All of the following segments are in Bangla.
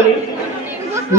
মণ্ডলী,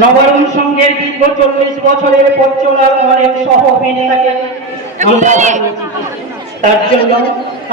নবারুণ সংঘের দীর্ঘ 40 বছরের প্রচলার মানের সহ অভিনেতাকে আমরা হারিয়েছি। তার জন্য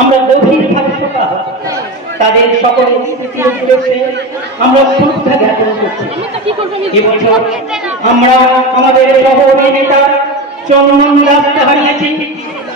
আমরা গভীরভাবে শোকাহত। তাদের সকলের স্মৃতির উদ্দেশ্যে আমরা শ্রদ্ধা জ্ঞাপন করছি। এবছর আমরা আমাদের সহ অভিনেতা চন্দন দাসকে হারিয়েছি।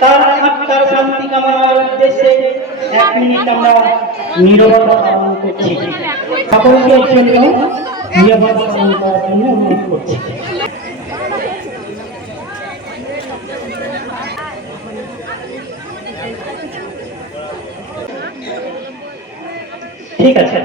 তার আত্মার শান্তি কামনার উদ্দেশ্যে 1 মিনিট আমরা নীরবতা পালন করছি। সকলকে জন্য নীরবতা পালন করার জন্য অনুরোধ করছি। ঠিক আছে।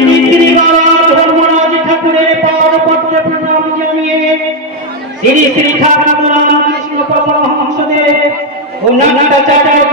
শ্রী শ্রী বাবা ধর্মরাজ ঠাকুরের পদপদ্মে প্রণাম জানিয়ে শ্রী শ্রী ঠাকুর রামকৃষ্ণ পরমহংসদেব ও নাট্যাচার্য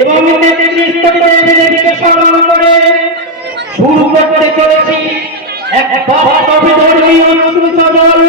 এবং 33 কোটি দেবদেবীকে স্মরণ করে শুরু করতে চলেছি এক ধর্মীয় সুসজল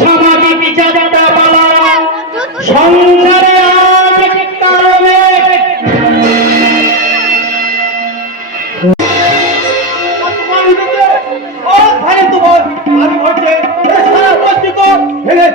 সামাজিক যাত্রা পালা সংসারে আজ কারণে।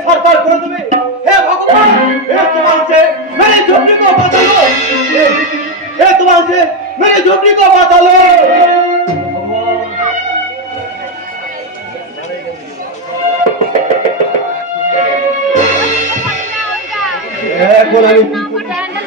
সরকার করে দেবে। হে ভগবান, হে তোমার से मेरी झोपड़ी को बचा लो। हे तुम्हार से मेरी झोपड़ी को बचा लो।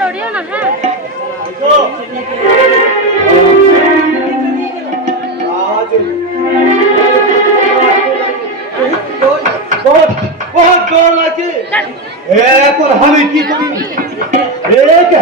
लोड़ियो ना है बहुत बहुत जोर लगे। एक और हमें की करी एक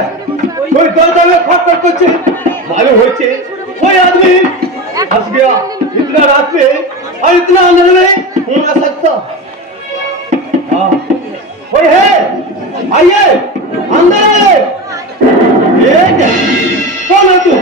कोई गर्दा में खटखट करছে मालूम होছে कोई आदमी फंस गया इतना रात में और इतना अंधेरे में हो ना सकता। हाँ कोई है आइए अंदर आइए। एक कौन है तू?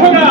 छोटा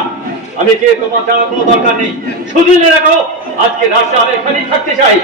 আমি কে তোমার জানার কোনো দরকার নেই। শুধু জেনে রাখো আজকে রাতটা আমি এখানেই থাকতে চাই।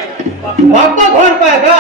आपका घर पाएगा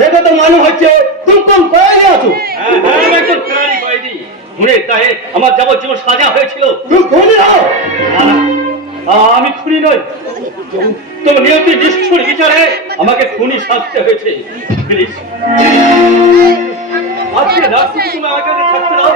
देखो तो मालूम होচ্ছে तुम कौन पाएगा तू? হ্যাঁ আমি একজন প্রাণী কয়েদি। মনে তাই আমার যাবজ্জীবন সাজা হয়েছিল। तुम খুনি হও? আমি খুনি নই। তো নিয়তি নিষ্ঠুর বিচারে আমাকে খুনি সাজতে হয়েছে। প্লিজ আজকে রাতটা তুমি আমাকে থাকতে দাও।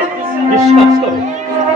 বিশ্বাস করো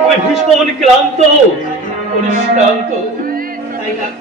আমি ভীষণ ক্লান্ত পরিশ্রান্ত।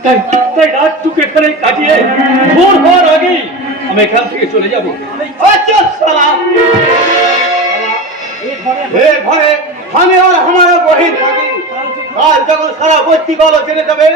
তাই রাতটুকু এখানে কাটিয়ে ভোর হওয়ার আগেই আমি এখান থেকে চলে যাব। अच्छा साला ये घरे हमें और हमारा बहन থাকি आज যখন সারা বস্তি বলো জেনে যাবে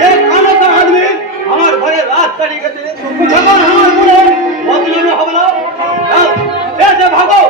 যে কানো তো আদমি আমার ঘরে রাত কাটিয়ে গেছে যখন আমার মনে বদনামে হবে না এসে ভাগো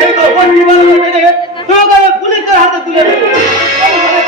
এই তো বস্তি বলো জেনে তোমাকে পুলিশের হাতে তুলে দেবে।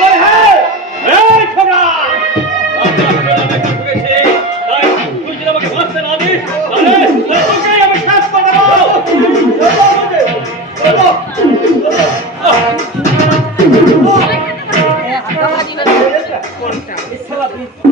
কই হ্যাঁ এই ছোকরা তুই যদি আমাকে বাঁচতে না দিস তাহলে তোকেই আমি শেষ করে দেবো।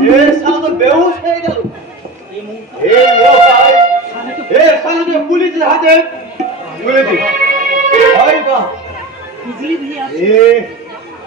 ये साला तो बेहोश हो गया। ये लोग आए ये साला जो पुलिस हाथे बोले थे भाई बा बिजली भी ये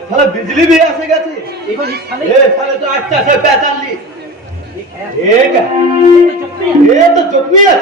साला बिजली भी ऐसे गए थे ये साला तो अच्छा से पहचान ली एक ये तो जुकमी है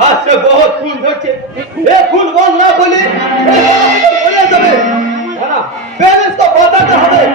हाथ से बहुत खून झड़ते ये खून बंद ना बोले बोले तबे है ना पेरेंट्स को बताते हमें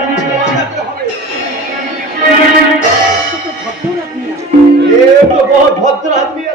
ये तो बहुत भद्र आदमी है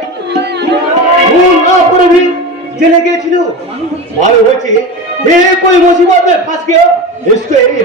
खून ना पड़े भी चले गए ছিল मालूम হয়েছে ये कोई मुसीबत में फंस गया इसको यही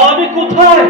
আমি কোথায়?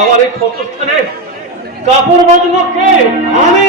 আমার এই ক্ষতস্থানে কাপড় বদল কে? আমি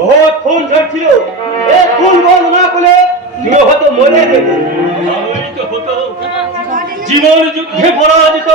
বহুত খুন ঝরছিল এই খুন বন্ধ না করলে তুমি হয়তো মরে যেতে। আমি তো হতো জীবন যুদ্ধে পরাজিত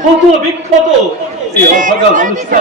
ক্ষত বিক্ষত এই অভাগা মানুষটা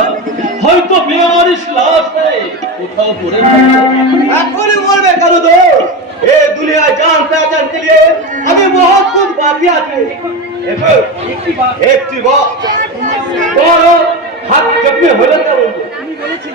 হয়তো বেমারিস লাশ হয়ে কোথাও পড়ে থাকতো। এখনই মরবে কেন তো? ये दुनिया जान पहचान के लिए अभी बहुत कुछ बाकी है। একটি বাপ বড় হাত জখমে হলো তা বলবো।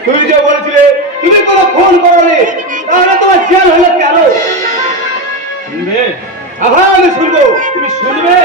তুমি যে বলেছিলে তুমি কোনো খুন করোনি, তাহলে তোমার জেল হলো কেন? শুনবে? আবার আমি শুনবো। তুমি শুনবে?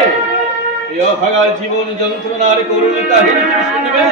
এই অভাগা জীবন যন্ত্রণার করুণ কাহিনী তুমি শুনবে?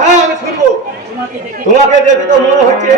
হ্যাঁ আমি শুনবো। তোমাকে দেখে তো মনে হচ্ছে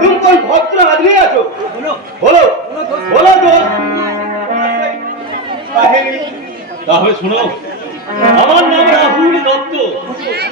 তুমি কোন ভদ্র আদমি আছো। বলো বলো বলো তো কাহিনী। তাহলে শোনো, আমার নাম রাহুল দত্ত,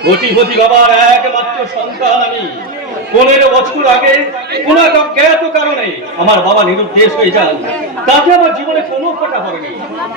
কোটিপতি বাবার একমাত্র সন্তান আমি। 15 বছর আগে কোন এক অজ্ঞাত কারণে আমার বাবা নিরুদ্দেশ হয়ে যান। তাতে আমার জীবনে কোনো ফোঁটা পড়েনি।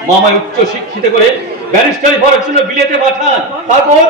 মামা উচ্চ শিক্ষিত করে ব্যারিস্টারি পড়ার জন্য বিলেতে পাঠান। তারপর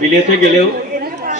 বিলেতে গেলেও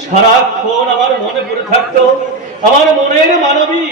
সারাক্ষণ আমার মনে পড়ে থাকতো আমার মনের মানবী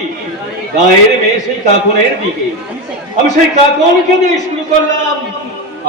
গায়ের মেয়ে সেই কাকনের দিকে। আমি সেই কাকনকে দিয়ে শুরু করলাম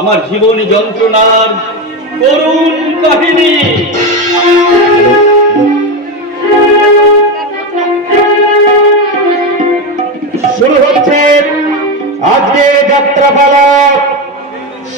আমার জীবনী যন্ত্রণার করুণ কাহিনী। শুরু হচ্ছে আজকে যাত্রাপালা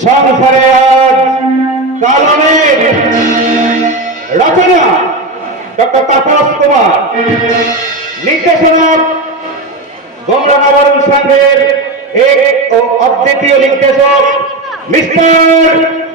সংসারে আজ কালমের রচনা ডক্টর তাপস কুমার, নির্দেশনা গোমরা নবরুণ সংঘের এক ও অদ্বিতীয় নির্দেশক মিস্টার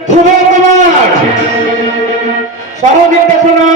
ধ্রুব কুমার, সহ নির্দেশনা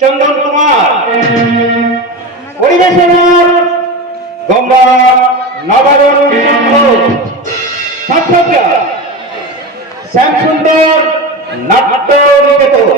চন্দন কুমার, পরিবেশনা গোমরা নবরুণ সংঘ, সাক্ষাৎকার শ্যামসুন্দর নাট্য নিকেতন,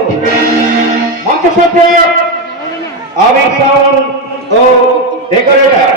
মঞ্চসজ্জা আমির সাউন্ড ও ডেকোরেটর,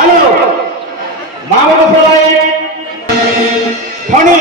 আলো মামুন সরাই ফণি,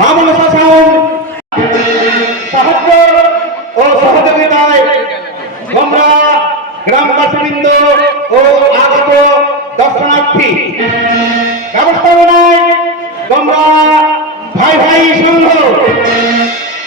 মামুন সাউন্ড, সাহায্য ও সহযোগিতায় গোমরা গ্রামবাসীবৃন্দ ও আগত দর্শনার্থী, ব্যবস্থাপনায় গোমরা ভাই ভাই সংঘ,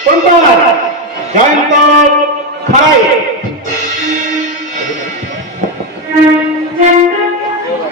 কোনটার জয়ন্ত খাই,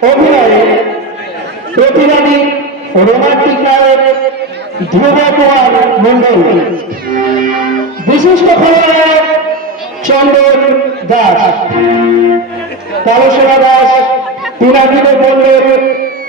অভিনয়ে প্রতিবাদী রোমান্টিক নায়ক ধ্রুব কুমার মন্ডল, বিশিষ্ট খলনায়ক চন্দন দাস, তারসেবা দাস, পিনাকিত মন্ডল,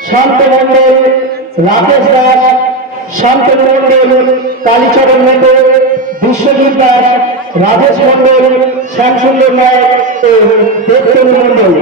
শান্ত মন্ডল, রাকেশ দাস, শান্তনু মন্ডল, কালীচরণ মন্ডল, বিশ্বজিৎ দাস, রাজেশ মন্ডল, শ্যামসুন্দর নায়ক ও দেবতনু মন্ডল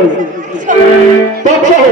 তৎসহ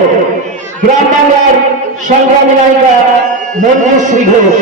গ্রাম বাংলার সংগ্রামী নায়িকা মঞ্জুশ্রী ঘোষ,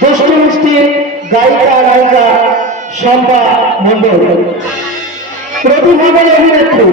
দুষ্টু মিষ্টির গায়িকা নায়িকা শম্পা মন্ডল, প্রতিভাবান অভিনেত্রী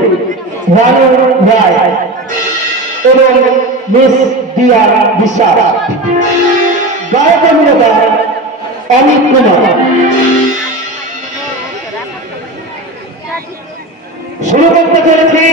রানু রায় এবং মিস দিয়া বিশ্বাস, গায়ক অভিনেতা অমিত কুমার। শুরু করতে চলেছি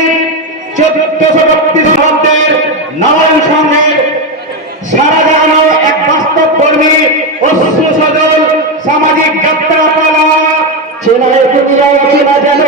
1432 খ্রিস্টাব্দের নবম সংঘের সারা জাগানো এক বাস্তব কর্মী অশ্রু সজল সামাজিক যাত্রাপালা। চেনায় কবিরা চেনা যেন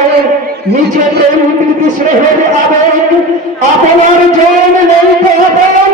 নিচে প্রেম প্রীতি স্নেহের আবেগ, আপনার জন নেই তো আপন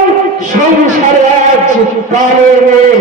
সংসারে আজ কালো মেঘ,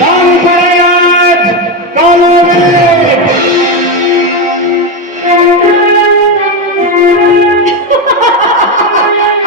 সংসারে আজ কালো মেঘ।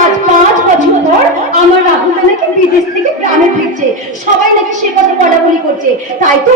আজ 5 বছর পর আমার রাহুল নাকি বিদেশ থেকে গ্রামে ফিরছে, সবাই নাকি সে কথা বলাবলি করছে। তাই তো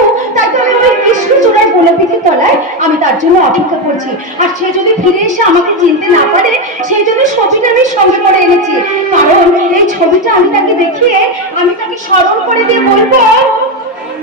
আমি ওই কৃষ্ণচূড়ার গোলাপিঠের তলায় আমি তার জন্য অপেক্ষা করছি। আর সে যদি ফিরে এসে আমাকে চিনতে না পারে, সেই জন্য ছবিটা আমি সঙ্গে করে এনেছি। কারণ এই ছবিটা আমি তাকে দেখিয়ে আমি তাকে স্মরণ করে দিয়ে বলবো,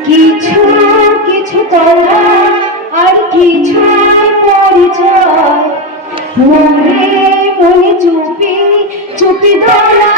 কিছু কিছু কথা আর কিছু পরিচয় মনে মনে চুপি চুপি দোলা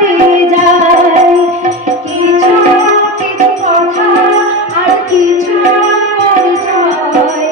দিয়ে যায়। কিছু কিছু কথা আর কিছু পরিচয়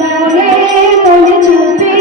মনে মনে চুপি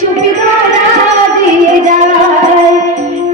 চুপি দোলা দিয়ে যায়।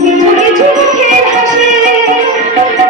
কিছু কিছু মুখের হাসি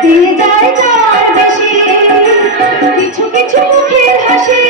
দিয়ে যায় যার বেশি, কিছু কিছু মুখের হাসি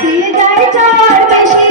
দিয়ে যায় যার বেশি,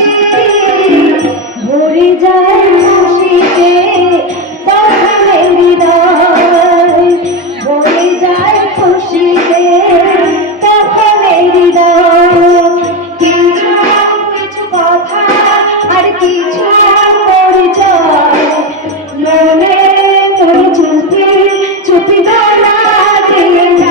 ভরে যায় খুশিতে তার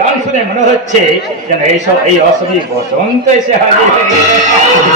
গান শুনে মনে হচ্ছে যেন এই অসবি বসন্ত এসে হাজির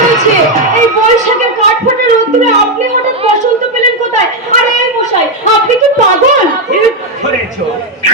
হয়েছে, এই বৈশাখের কাঠফাটা রোদ্দুরে আপনি হঠাৎ বসন্ত পেলেন কোথায়? আরে এই মশাই, আপনি কি পাগল? ঠিক ধরেছো,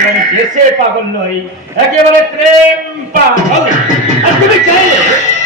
আমি দেশে পাগল নই, একেবারে প্রেম পাগল। আর তুমি চাইলে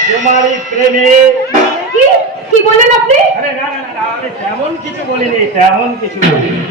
তোমার এই প্রেমে কি কি বললেন আপনি? আরে না না না, আমি তেমন কিছু বলিনি, তেমন কিছু বলিনি।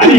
আমি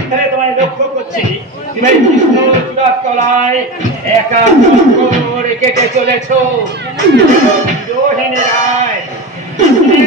এখানে তোমায় লক্ষ্য করছি, তুমি এই কৃষ্ণ চূড়ার তলায় একা করে কেটে চলেছ রোহিণী রায়,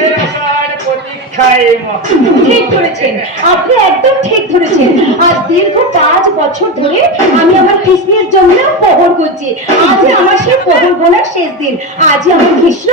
এর আশার প্রতীক্ষায় মগ্ন। ঠিক ধরেছেন, আপনি একদম ঠিক ধরেছেন। আজ দীর্ঘ 5 বছর ধরে আমি আমার কৃষ্ণের জন্য প্রহর করছি। আজই আমার সেই প্রহর গোনার শেষ দিন। আজই আমার কৃষ্ণ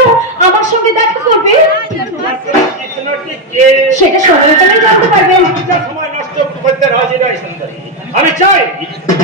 আমার সঙ্গে দেখা করবে। কৃষ্ণটি কে? সেটা সময়কালে জানতে পারবেন। সময় নষ্ট করতে রাজি নয় সুন্দরী। আমি চাই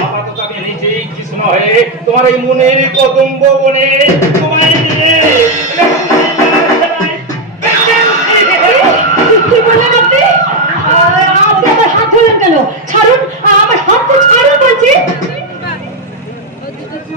আপাতত আমি নিজেই কৃষ্ণ হয়ে তোমার এই মনের কদম্ব বনে তোমায় নিয়ে কি বললেন আপনি? আপনি আমার হাত ধরলেন কেন? ছাড়ুন, আমার হাত তো ছাড়ুন বলছি।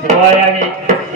তোমায় আমি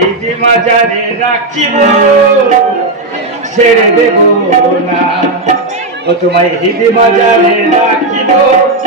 ইতি মাজারে রাখিব, ছেড়ে দেব না। ও তোমায় হিদি মাজারে রাখিব,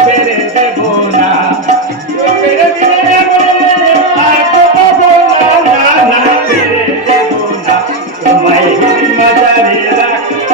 ছেড়ে দেব না। ও ছেড়ে দিলে আর পাবো না, না না ছেড়ে দেব না। তোমায় হিদি মাজারে রাখিব,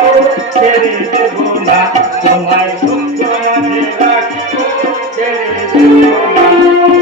ছেড়ে দেব না। তোমায় ভক্তরাজে রাখিব, ছেড়ে দেব না।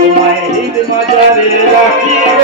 তোমায় হিদি মাজারে রাখিব।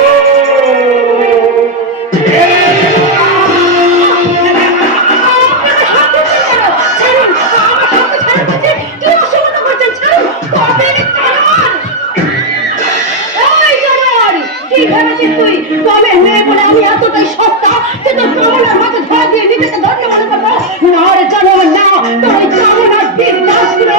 আমি এতটাই সস্তা যে তোর কামনার মাথা ধরা দিয়ে নিজেকে ধন্য মনে করবো না রে জানোয়ার না, তোর ওই কামনার বীরদাসগুলো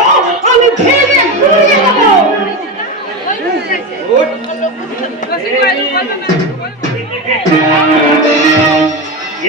আমি ভেঙে গুড়িয়ে দেবো।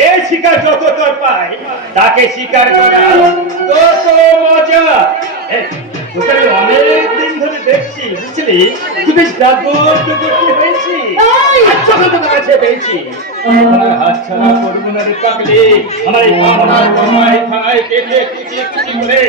এ শিকার যত তোর পায় তাকে শিকার করা তত মজা। তোকে আমি অনেক দিন ধরে দেখছি, বুঝলি তুই বেশ জাগ্রত করতে হয়েছি, কাছে পেয়েছি। আমার হাত ছাড়া করবো না রে পাগলি, আমার এই কামনার তোমায় থানায় কেটে কুচি কুচি করে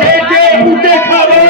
চেটে কুটে খাবো।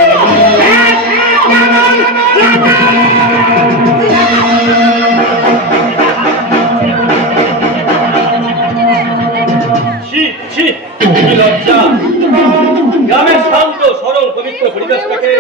গ্রামের শান্ত সরল পবিত্র পরিবেশটাকে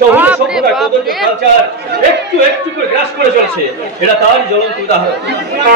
শহুরে সভ্যতার কদর্য কালচার একটু একটু করে গ্রাস করে চলছে, এটা তারই জ্বলন্ত উদাহরণ।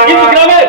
কিন্তু গ্রামের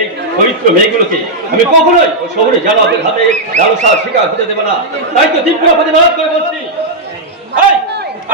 এই পবিত্র মেয়েগুলোকে আমি কখনোই ও শহরে জানোয়ারের হাতে লালসার শিকার হতে দেব না। তাই তো তীব্র প্রতিবাদ করে বলছি,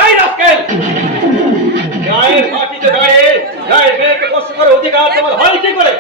এই রাস্কেল, গায়ের মাটিতে দাঁড়িয়ে গায়ের মেয়েকে কষ্ট করে অধিকার তোমার হয় কি করে?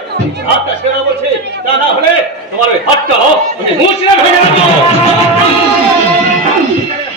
হাতটা সেরা বলছে, তা না হলে তোমার ওই হাতটা মুচড়ে ভেঙে দেবো।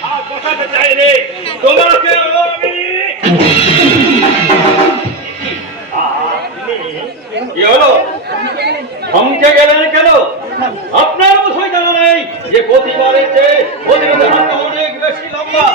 হাত বসাতে চাইলে তোমাকে কি হলো? থমকে গেলেন কেন? আপনার বোধহয় জানা নেই যে প্রতিবারের চেয়ে প্রতিবারের হাতটা অনেক বেশি লম্বা।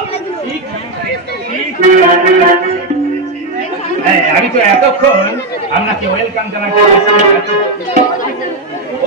আমি তো এতক্ষণ আপনাকে ওয়েলকাম জানাতে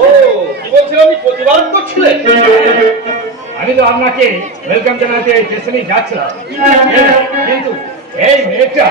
ও কি বলছিলাম, আমি প্রতিবাদ করছিলেন? আমি তো আপনাকে ওয়েলকাম জানাতে স্টেশনে যাচ্ছিলাম, কিন্তু এই মেয়েটা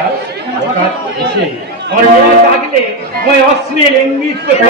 হঠাৎ এসে আমার আগলে আমায় অশ্লীল ইঙ্গিত করতে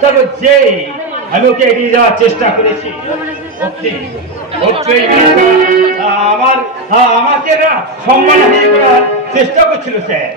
তারপর যে আমি ওকে এড়িয়ে যাওয়ার চেষ্টা করেছি, আমাকে না সম্মান করার চেষ্টা করছিল স্যার।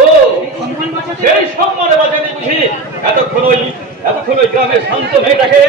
ও সেই সম্মানে বাঁচাতে বুঝি এতক্ষণ ওই গ্রামের শান্ত মেয়েটাকে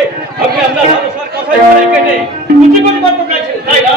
আপনি আপনার মানুষের কথাই করে কেটে কুচি করে মারতে চাইছেন, তাই না?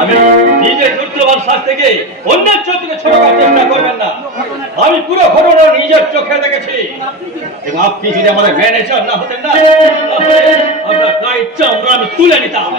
আমি নিজের চরিত্রবান সাজ থেকে অন্যের চরিত্রকে ছোট করার চেষ্টা করবেন না। আমি পুরো ঘটনা নিজের চোখে দেখেছি, এবং আপনি যদি আমাদের ম্যানেজার না হতেন না, তাহলে আপনার গায়ের চামড়া আমি তুলে নিতাম।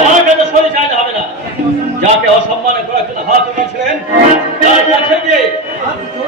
আমার কাছে সরে চাইতে হবে না। যাকে অসম্মান করার জন্য হাত উঠিয়েছিলেন তার কাছে গিয়ে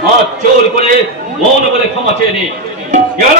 হাত জোর করে মন বলে ক্ষমা চেয়ে নি। গেল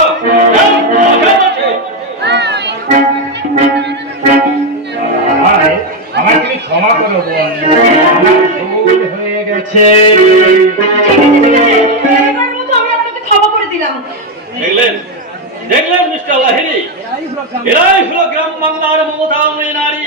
আমার তুমি ক্ষমা করো বোন, আমার ভুল হয়ে গেছে। এবার মতো আমি আপনাকে ক্ষমা করে দিলাম। দেখলেন দেখলেন মিস্টার লাহিড়ী, এরাই হলো গ্রাম বাংলার মমতাময়ী নারী।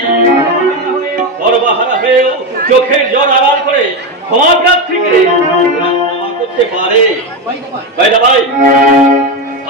সর্বহারা হয়েও চোখের জল আড়াল করে ক্ষমা প্রার্থীকে ক্ষমা করতে পারে। ভাইরা ভাই,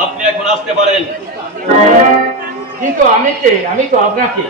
আপনি এখন আসতে পারেন। কিন্তু আমি তো আপনাকে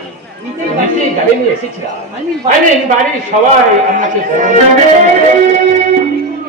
নিচেই গাড়ি নিয়ে এসেছিলাম। বাড়ির সবাই আপনাকে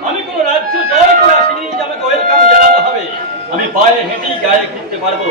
আমি কোন রাজ্য জয় করে আসিনি যে আমাকে ওয়েলকাম জানাতে হবে। আমি পায়ে হেঁটেই গায়ে ফিরতে পারবো।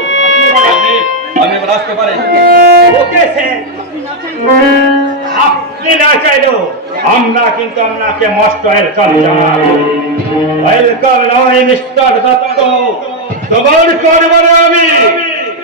আপনি এবার আসতে পারেন। ওকে স্যার, আপনি না চাইলেও আমরা কিন্তু আপনাকে মস্ত ওয়েলকাম জানাবো। ওয়েলকাম নয় মিস্টার দত্ত, তোমার করব না আমি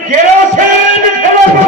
কেরোসিন ফেলে দেবো।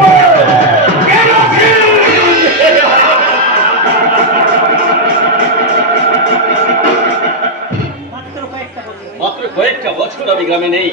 মাত্র কয়েকটা বছর আমি গ্রামে নেই,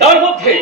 তার মধ্যে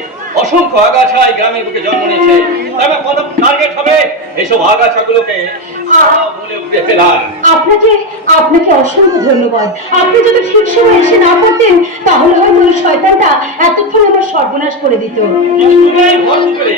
অসংখ্য আগাছা এই গ্রামের বুকে জন্ম নিয়েছে। তাই আমার প্রথম টার্গেট হবে এইসব আগাছাগুলোকে মূলে উপড়ে ফেলা। আপনাকে অসংখ্য ধন্যবাদ। আপনি যদি ঠিক সময় এসে না করতেন তাহলে হয়তো ওই শয়তানটা এতক্ষণ আমার সর্বনাশ করে দিত। কিন্তু তুমি এই ঘর ভিতরে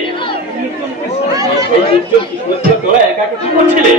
এই উজ্জ্বল কিশোরীর তোরা একা একা কি করছিলে?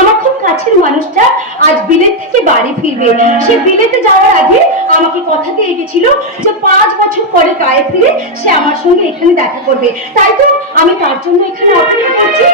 আমার খুব কাছের মানুষটা আজ বিলেত থেকে বাড়ি ফিরবে। সে বিলেতে যাওয়ার আগে আমাকে কথা দিয়ে গেছিল যে 5 বছর পরে গায়ে ফিরে সে আমার সঙ্গে এখানে দেখা করবে। তাই তো আমি তার জন্য এখানে অপেক্ষা করছি।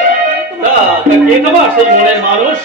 কে তোমার সেই মনের মানুষ?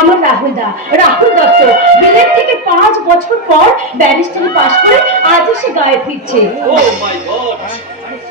আমার রাহুল দত্ত বিলেত থেকে 5 বছর পর ব্যারিস্টারি পাশ করে আজ সে গায়ে ফিরছে। ও মাই গড!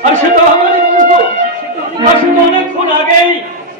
আর সে তো আমারই বন্ধু। আর সে তো অনেকক্ষণ আগেই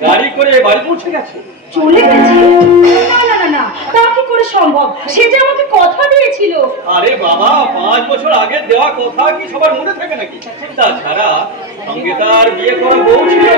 গাড়ি করে বাড়ি পৌঁছে গেছে। চলে গেছে? না, তা কি করে সম্ভব? সে যে আমাকে কথা দিয়েছিল। আরে বাবা, 5 বছর আগে দেওয়া কথা কি সবার মনে থাকে নাকি? তাছাড়া সঙ্গে তার বিয়ে করা বউ ছিল না।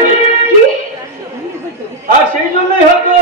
কি? আর সেই জন্যই হয়তো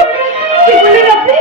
কি বলেন আপনি?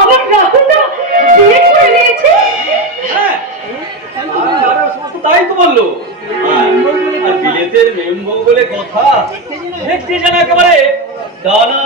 আমার রাহুলদা বিয়ে করে নিয়েছে? হ্যাঁ, আর সমস্ত তাই তো বললো। আর বিলেতের মেম্বর বলে কথা, দেখতে যেন একেবারে দানা।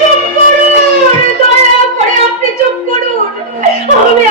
চুপ করুন, দয়া করে আপনি চুপ করুন।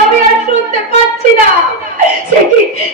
আমি আর শুনতে পাচ্ছি না।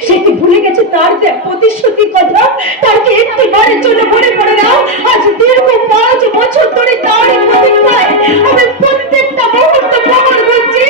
সে কি ভুলে গেছে তার যে প্রতিশ্রুতির কথা? তার কি একটিবারের জন্য মনে পড়ে না? আজ দীর্ঘ 5 বছর ধরে তারই প্রতীক্ষায় আমি প্রত্যেকটা মুহূর্ত প্রহর করছি।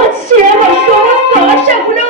আজ সে আমার সমস্ত আশাগুলো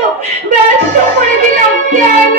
ব্যর্থ করে দিলাম। কেন?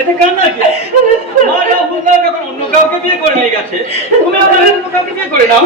এতে কান্না কি? মা রাহুলদা যখন অন্য কাউকে বিয়ে করে নিয়ে গেছে, তুমি আবার অন্য কাউকে বিয়ে করে নাও।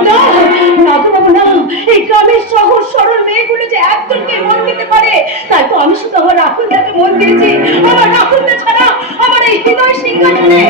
না বাবু না, এই গ্রামের সহজ সরল মেয়েগুলো যে একজনকে মন দিতে পারে, তাই তো আমি শুধু আমার রাহুলদাকে মন দিয়েছি। আমার রাহুলদা ছাড়া আমার এই হৃদয় সিংহাসনে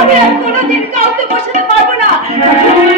আমি আর কোনোদিন কাউকে বসাতে পারবো না।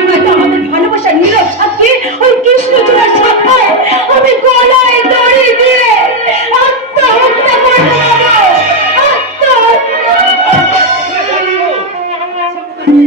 হয়তো আমাদের ভালোবাসার নীরব সাক্ষী ওই কৃষ্ণচূড়ার শাখায় আমি গলায় দড়ি দিয়ে আত্মহত্যা করবো।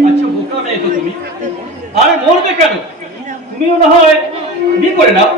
আচ্ছা বোকা মেয়ে তো তুমি। আরে মরবে কেন? তুমিও না হয় বিয়ে করে নাও।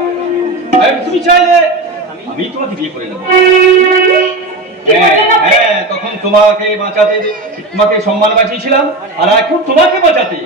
তুমি চাইলে আমি তোমাকে বিয়ে করে নেবো। হ্যাঁ, তখন তোমাকে বাঁচাতে, তোমাকে সম্মান বাঁচিয়েছিলাম, আর এখন তোমাকে বাঁচাতে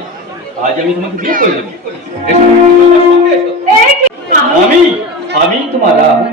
আজ আমি তোমাকে বিয়ে করে নেবো। এসো, আমার সঙ্গে এসো। আমি তোমার রাহুল।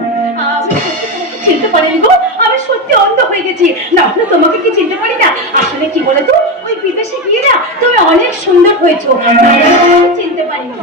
চিনতে পারিনি গো, আমি সত্যি অন্ধ হয়ে গেছি। না তোমাকে কি চিনতে পারি না? আসলে কি বলে তো, ওই বিদেশে গিয়ে না তুমি অনেক সুন্দর হয়েছো, চিনতে পারিনি।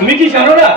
তুমি কি জানো না,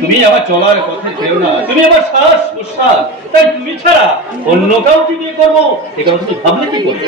তুমি আমার চলার পথে ফেরো না, তুমি আমার শ্বাস প্রশ্বাস। তাই তুমি ছাড়া অন্য কাউকে বিয়ে করবো এ কথা তুমি ভাবলে কি করবে?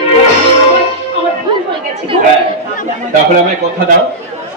আমার ভুল হয়ে গেছে গো। হ্যাঁ, তাহলে আমায় কথা দাও,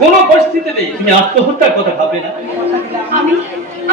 কোনো পরিস্থিতিতে তুমি আত্মহত্যার কথা ভাববে না।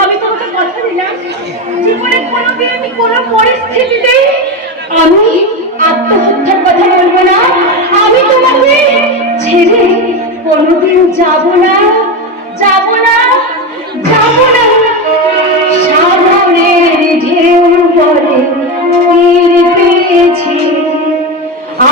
আমি তোমাকে কথা দিলাম, জীবনে কোনোদিন আমি কোনো পরিস্থিতিতেই আমি আত্মহত্যার কথা বলবো না। আমি তোমাকে ছেড়ে কোনোদিন যাব না। সাবধানে বলে তীর পেয়েছি,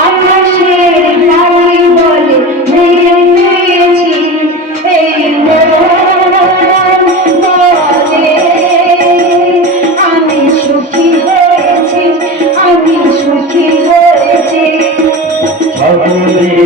আকাশের পাখি বলে মেঘ পেয়েছি, এই মন বলে আমি সুখী হয়েছি, আমি সুখী হয়েছি। আমি সুখী হয়েছি, আমি সুখী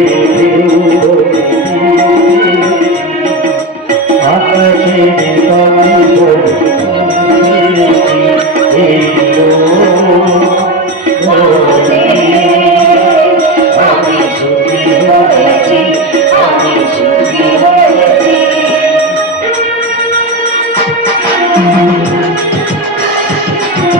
হয়েছি।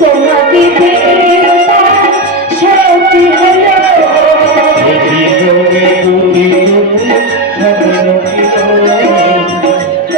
তোমাকে পেতাম সত্যি হলো,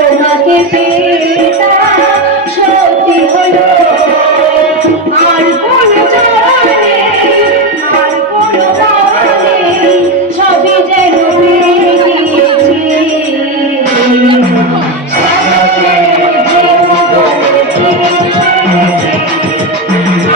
তোমাকে পেতাম সত্যি হলো, আর কোনো জানে, আর কোনো জানে, সবই যেন পেয়ে গিয়েছি।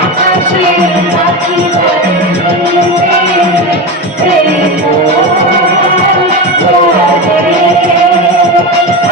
আকাশের পাখি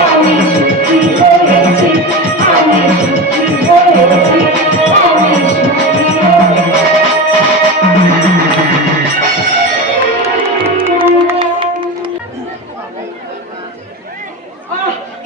আমি সুখী হয়েছি, আমি সুখী হয়েছি, আমি সুখী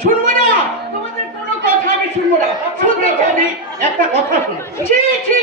শুনবো না, তোমাদের কোনো কথা আমি শুনবো না। শুনতে চাই একটা কথা শুনো।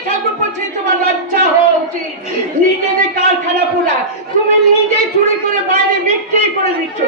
ঠাকুর বলছি তোমার লজ্জা হওয়া উচিত। নিজেদের কারখানা পোড়া তুমি নিজে চুরি করে বাইরে বিক্রি করে দিচ্ছ।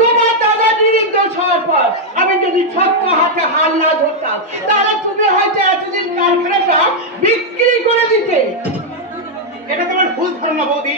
তোমার দাদা নির্দোষ হওয়ার পর আমি যদি শক্ত হাতে হাল না ধরতাম, তাহলে তুমি হয়তো এতদিন কারখানাটা বিক্রি করে দিতে। এটা তোমার ভুল ধারণা বৌদি।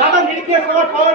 দাদা নির্দেশ হওয়ার পর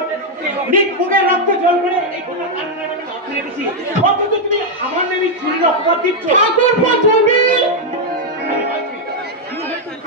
নিজ বুকের রক্ত জল করে এই গোটা কারখানাটা আমি আপনিয়ে দিচ্ছি, অথচ তুমি আমার নামে চুরির অপবাদ দিচ্ছ। ঠাকুর তুমি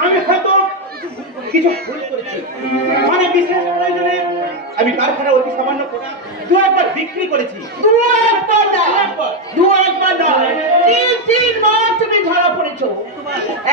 আমি হয়তো কিছু ভুল করেছি, মানে বিশেষ প্রয়োজনে আমি কারখানা অতি সামান্য করে দু একবার বিক্রি করেছি। দু একবার নয়, তিন বার তুমি ধরা পড়েছো।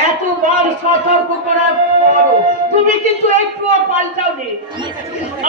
এতবার সতর্ক করার পরও তুমি কিন্তু একটুও পাল্টাওনি।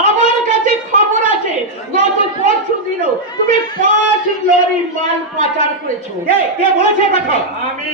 আমার কাছে খবর আছে গত পরশু দিনও তুমি 5 লরি মাল পাচার করেছো। কে বলেছে কথা? আমি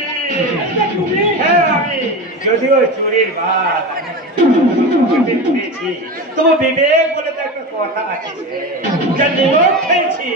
হ্যাঁ আমি যদিও চুরির বাদ করেছি, তবু বিবেক বলে তো একটা কথা আছে, যা নিমক খেয়েছি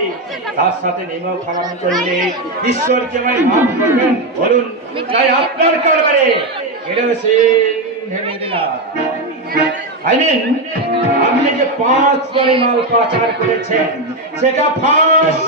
তার সাথে নিমক খারাপ করলে ঈশ্বরকে আমি মাফ করবেন বলুন? তাই আপনার কারবারে ভেঙে দিলাম। আই মিন আপনি যে 5 লরি মাল পাচার করেছেন সেটা ফাঁস।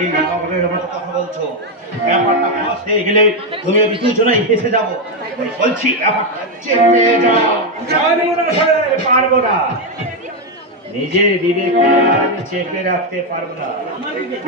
এই নগরের মতো কথা বলছো, ব্যাপারটা ফাঁস হয়ে গেলে তুমি আমি দুজনেই ফেসে যাবো। বলছি ব্যাপারটা চেপে যাও। পারবো না স্যার, পারবো না। নিজের বিবেককে আমি চেপে রাখতে পারবো না।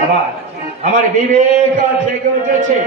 আবার আমার বিবেক আজ জেগে উঠেছে,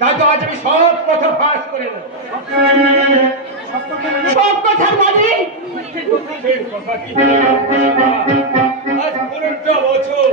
তাই তো আজ আমি সব কথা ফাঁস করে দেবো। সব কথা মানে সেই কথা কি বলবো? আজ পুরোটা বছর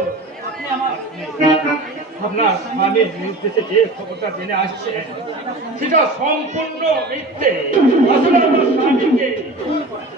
আপনার স্বামীর নির্দেশে যে খবরটা জেনে আসছেন সেটা সম্পূর্ণ মিথ্যে। আসলে আমার স্বামীকে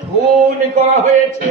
খুন করা হয়েছে।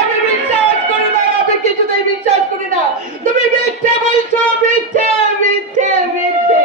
আমি বিশ্বাস করি না, আমি কিছুতেই বিশ্বাস করি না। তুমি মিথ্যে বলছো, মিথ্যে মিথ্যে মিথ্যে।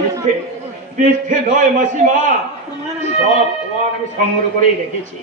মিথ্যে মিথ্যে নয় মাসিমা, সব প্রমাণ আমি সংগ্রহ করেই রেখেছি।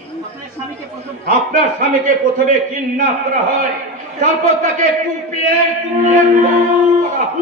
আপনার স্বামীকে প্রথমে কিডন্যাপ করা হয়, তারপর তাকে কুপিয়ে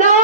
না,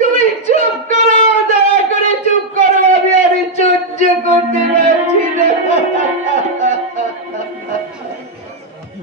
তুমি চুপ করো, দয়া করে চুপ করো। আমি আর সহ্য করতে পারছি না।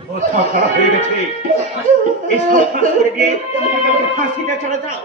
কথা খারাপ হয়ে গেছে। এই সব ফাঁস করে দিয়ে ফাঁসিতে চলে যাও।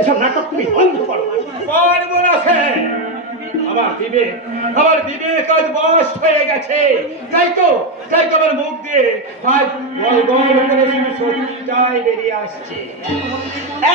এসব নাটক তুমি বন্ধ করো। পারবো না স্যার। আমার বিবেক আজ বশ হয়ে গেছে। তাই তো আমার মুখ দিয়ে আজ গল গল করে শুধু সত্যিটাই বেরিয়ে আসছে।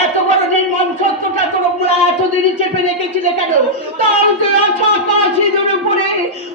এত বড় নির্মম সত্যটা তোর মুলা এতদিনই চেপে রেখেছিলে কেন? তার যে আশা কাশিদের উপরে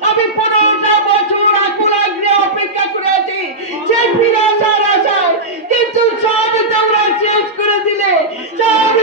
আমি 15টা বছর আকুল আগ্রহে অপেক্ষা করে আছি সে ফিরে আসার আশায়, কিন্তু সব তোমরা শেষ করে দিলে। সব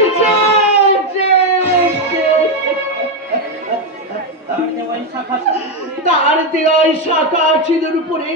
তার দেওয়াই শাখা ছিদের উপরে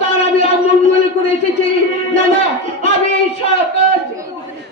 তার আমি অমঙ্গল করে এসেছি। না না, আমি এই শাখা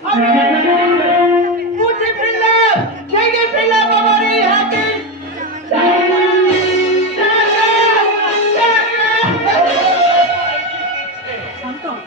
আমি মুছে ফেললাম, ভেঙে ফেললাম আমার এই হাতে।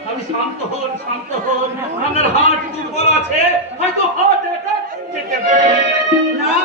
আমি শান্ত হন। আপনার হাত দুর্বল আছে, হয়তো হাত একা যেতে পারে না,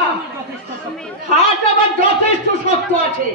হাত আমার যথেষ্ট শক্ত আছে।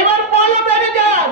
এবার বলো বেড়ে যাও,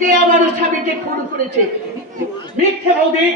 কে আমার স্বামীকে খুন করেছে? মিথ্যে বৌদি,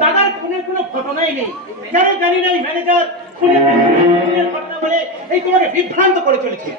দাদার খুনের কোনো ঘটনাই নেই। কেন জানি না এই ম্যানেজার খুনের ঘটনা বলে এই তোমাকে বিভ্রান্ত করে চলেছে।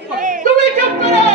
তুমি চুপ করো,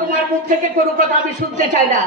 তোমার মুখ থেকে কোনো কথা আমি শুনতে চাই না।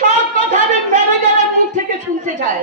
সব কথা আমি ম্যানেজারের মুখ থেকে শুনতে চাই।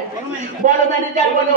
বলো ম্যানেজার, বলো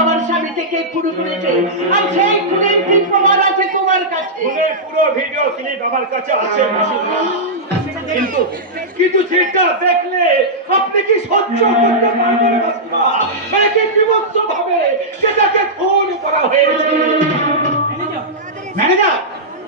আমার স্বামীকে কে খুন করেছে? আর সেই খুনের কি প্রমাণ আছে তোমার কাছে? খুনের পুরো ভিডিও ক্লিপ আমার কাছে আছে মাসিমা। কিন্তু সেটা দেখলে আপনি কি সহ্য করতে পারবেন মাসিমা? মানে কি বিভৎস ভাবে সেটাকে খুন করা হয়েছে। ম্যানেজার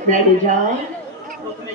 ম্যানেজার প্রথমে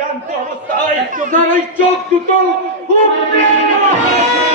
জানতো অবস্থায় তার ওই চোখ দুটো উপড়ে নেওয়া হয়েছে।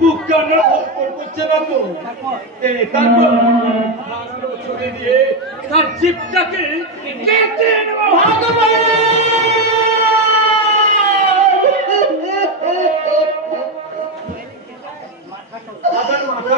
বুক কান্না করছে না তো? তারপর হাতগুলো ছুড়ে দিয়ে তার জিভটাকে কেটে নেওয়া আবার মাথা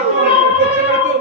করছে না তো?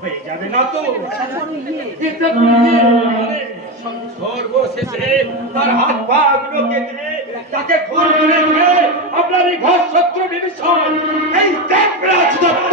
হয়ে যাবে না তো? এটা মানে সর্বশেষে তার হাত পা গুলো কেটে তাকে খুন করে দিয়ে আপনার এই ঘর শত্রু ডিভিশন এই দেবরাজ দত্ত।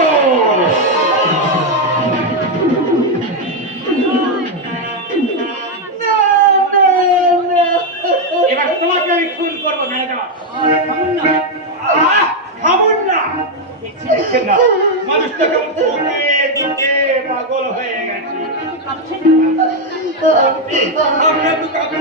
এবার তোমাকে আমি খুন করবো ম্যানেজার। থামুন না, দেখছেন না মানুষটা কেমন চোখে পাগল হয়ে গেছে। আমরা তো কাউকে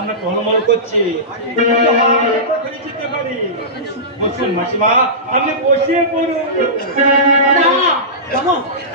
আমরা টলমল করছি, যেতে পারি। বসুন মাসিমা, আপনি বসিয়ে পড়ুন।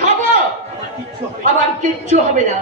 খাবো, আবার কিচ্ছু হবে না।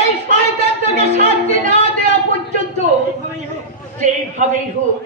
এই শয়তানটাকে শাস্তি না দেওয়া পর্যন্ত যেইভাবেই হোক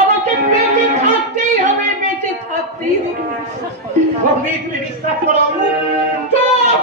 আমাকে বেঁচে থাকতেই হবে, বেঁচে থাকতেই হবে। তুমি বিশ্বাস করো? চুপ!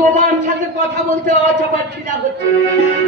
তোমার সাথে কথা বলতে আজ আমার ঘৃণা হচ্ছে।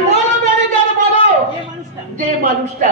বলো ম্যানেজার, বলো যে মানুষটা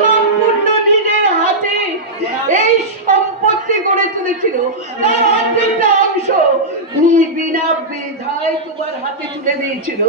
সম্পূর্ণ নিজের হাতে এই সম্পত্তি গড়ে তুলেছিল, তার অর্ধেকটা অংশ বিনা বিধায় তোমার হাতে তুলে দিয়েছিল,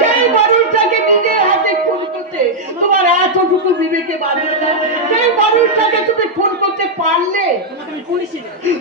সেই মানুষটাকে নিজের হাতে খুন করতে তোমার এতটুকু বিবেকে বাঁধে না? সেই মানুষটাকে তুমি খুন করতে পারলে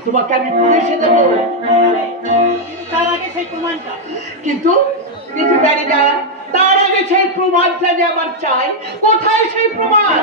তোমাকে আমি পুলিশে দেবো। তার আগে সেই প্রমাণটা কিন্তু ম্যানেজার, তার আগে সেই প্রমাণটা যে আমার চাই। কোথায় সেই প্রমাণ?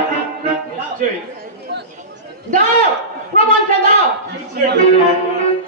দাও, প্রমাণটা দাও।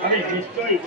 আরে নিশ্চয়ই।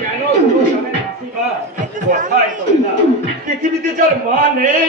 কেন কথাই বলে না? পৃথিবীতে যার মা নেই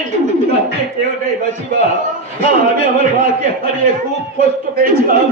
তাকে কেউ নেই মাসিমা। আমি আমার মাকে হারিয়ে খুব কষ্ট পেয়েছিলাম।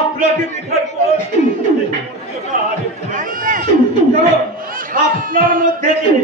আপনাকে দেখার পর আপনার মধ্যে দিয়ে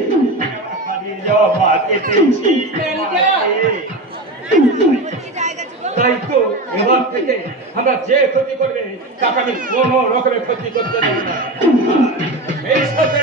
হারিয়ে যাওয়া মাকে পেয়েছি। তাই তো এবার থেকে আমরা যে ক্ষতি করবে তাকে আমি কোনো রকমের ক্ষতি করতে দেব না। এই সাথে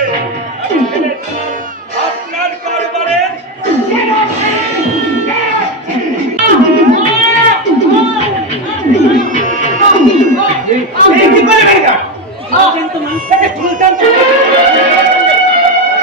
আমি ভেবেছি আপনার কারবারের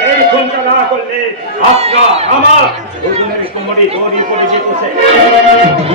এই ফোনটা না করলে আপনার আমার দুজনের কোমরে দড়ি পড়ে যেতেছে।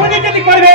উনি যদি করবে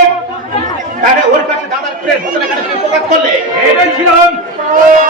তাহলে ওর কাছে দাদার প্রেম ঘটনাটা তুমি প্রকাশ করলে ভেবেছিলাম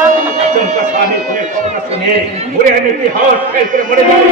আচমকা স্বামীর ফোনের খবরটা শুনে ঘুরে এনেছি হাওয়া ফেল করে মরে যাবে,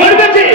মরবেছি।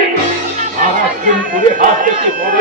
আমার দিন পুরে হাত দেখতে বড়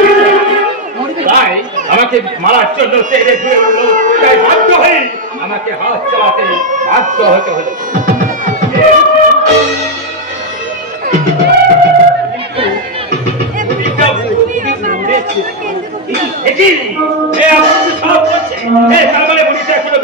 ইচ্ছা। তাই আমাকে মারার জন্য তেরে ঘুরে উঠলো, তাই বাধ্য হয়ে আমাকে হাত চালাতে বাধ্য হতে হলো।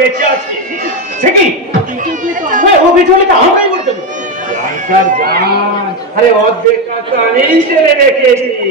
বেঁচে আছে সে কি ও বিচলে তো আমরাই করতে হবে। আরে অর্ধেক কাজ আমি ছেড়ে রেখেছি,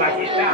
বাকিটা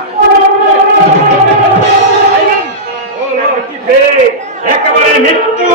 একেবারে মৃত্যু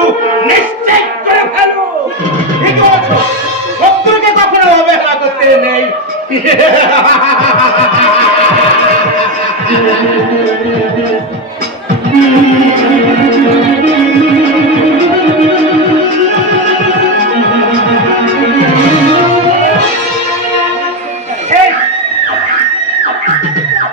নিশ্চিত করে ফেলো। ঠিক আছে, শত্রুকে কখনো অবহেলা করতে নেই।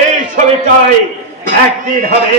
এই ছবিটাই একদিন হবে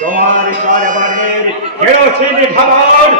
তোমার কারবারের কেরোসিন খাবার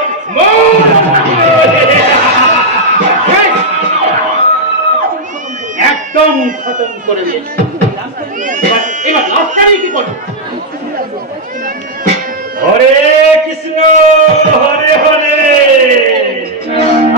একদম খতম করে দিয়েছি। এবার লাস্টারই কি করবো? হরে কৃষ্ণ হরে হরে।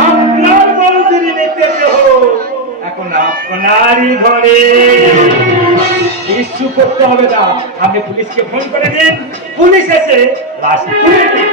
আপনার মন্দিরে নিতে এখন আপনারই ঘরে। কিছু করতে হবে না, আপনি পুলিশকে ফোন করে দিন, পুলিশ এসে লাশ তুলে দিন।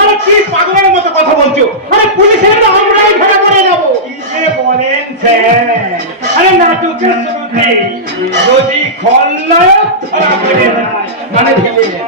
আরে কি পাগলের মতো কথা বলছো? আরে পুলিশের তো আমরাই ধরে পড়ে যাবো। কি যে বলেন স্যার? আরে নাটকের শুরুতেই যদি খলনায়ক ধরা পড়ে যায়, মানে ভেবে নেন,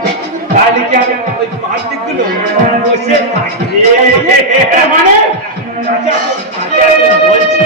তাহলে কি আমি ওই পার্টিগুলো বসে থাকি? মানে আচ্ছা, বলছি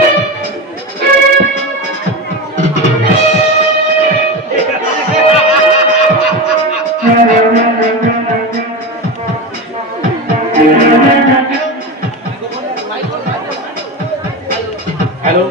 হ্যালো,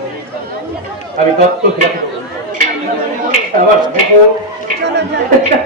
আমি দত্ত আমার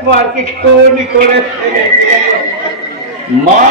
মার্কে কোন করে মা,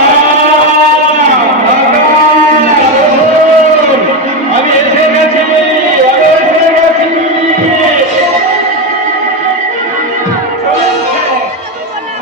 আমি এসে গেছি,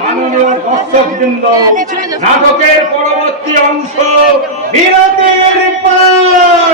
মাননীয় দর্শকবৃন্দ, নাটকের পরবর্তী অংশ বিরতির পর।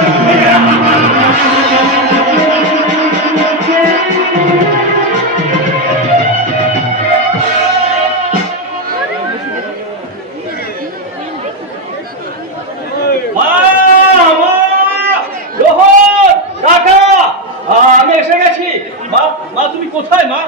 আমি এসে গেছি। মা, মা তুমি কোথায় মা?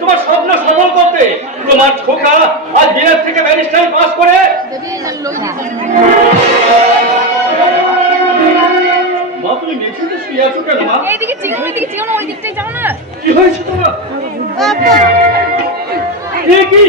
তোমার স্বপ্ন সফল করতে তোমার খোকা আজ বিলেত থেকে ব্যারিস্টারি পাস করে মা, তুমি মেঝেতে শুয়ে আছো কেন মা? এইদিকে চিকন, ওইদিকে চিকন, ওই দিকটাই যাও না। কি হয়েছে তোমার? এ কি?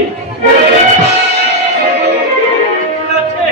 আছে।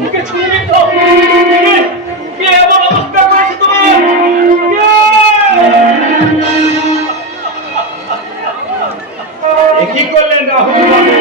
মুখে ছুঁয়ে তো। কে এমন অবস্থা করেছে তোমার? কি করলেন রাহুল বাবু?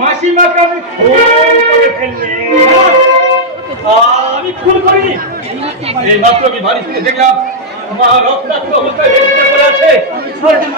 মাসিমাকে আমি খুন করে ফেললেন। আমি খুন করিনি। এই মাত্র আমি বাড়ি থেকে দেখলাম মা রক্তাক্ত অবস্থায় বেঁচে পড়ে আছে।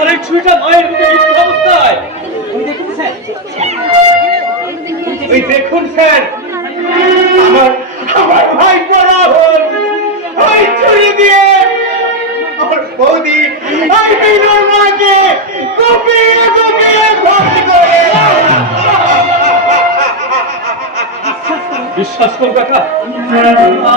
আর এই ছুরিটা মায়ের মুখে মৃত্যু অবস্থায়। ওই দেখুন স্যার, আমার ভাই রাহুল ওই ছুরি দিয়ে আমার বৌদি ওই বিনুর মাকে কুপিয়ে কুপিয়ে ভর্তি করে। বিশ্বাস করুন কাকা,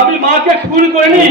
আমি মাকে খুন করিনি।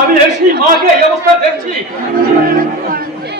আমি এসে মাকে এই অবস্থা দেখছি।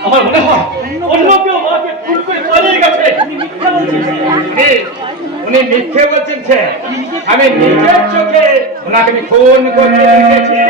আমার মনে হয় অন্য কেউ মাকে খুন করে পালিয়ে গেছে। উনি মিথ্যে বলছেন স্যার, আমি নিজের চোখে ওনাকে আমি খুন করতে দেখেছি।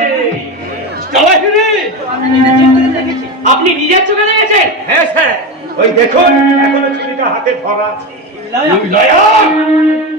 আপনি নিজের চোখে দেখেছেন? হ্যাঁ স্যার, ওই দেখুন এখনো ছুরিটা হাতে ধরা আছে।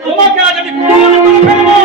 তোমাকে আজ আমি খুন করে ফেলবো।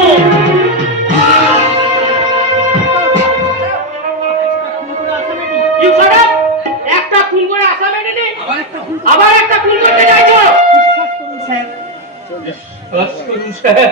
দেখুন স্যার,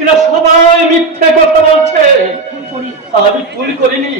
এরা সবাই মিথ্যে কথা বলছে। আমি ভুল করিনি।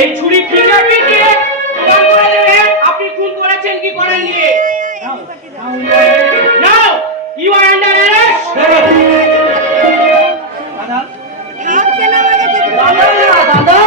এই ছুরি ঠিক আপনি দিয়ে আপনি খুন করেছেন কি করেননি? Now you are under arrest. দাদা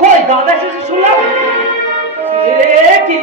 কই দাদা এসেছে শুনলাম। কি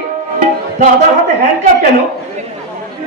দাদার হাতে হ্যান্ডকাপ কেন?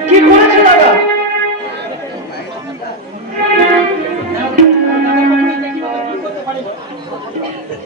কি করেছে দাদা?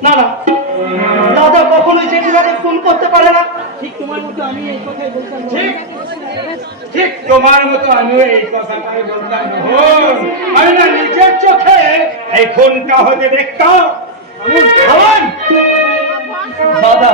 না না, দাদা কখনোই জেঠিমাকে খুন করতে পারে না। ঠিক তোমার মতো আমি এই কথাই বলতাম। ঠিক ঠিক তোমার মতো আমিও এই কথাটাই বলতাম। আমি না নিজের চোখে এই খুনটা হতে দেখতাম। দাদা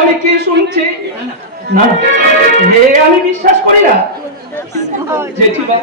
আমি কি শুনছি? না আমি বিশ্বাস করি না। জেঠিমা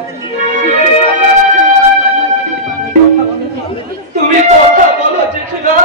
তুমি কথা বলো জেঠিমা,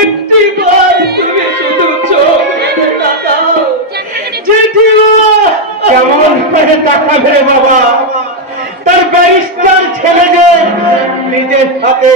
একটিবার তুমি শুধু চোখ মেলে তাকাও। জেঠিমা কেমন করে দেখাবে বাবা তার ব্যারিস্টার ছেলেকে নিজের হাতে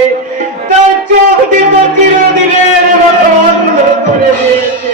তার চোখ দিয়ে চিরদিনের মতো অন্ধ করে দিয়েছে।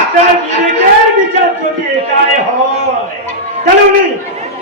একটা নিজের বিচার যদি এটাই হয় তাহলে উনি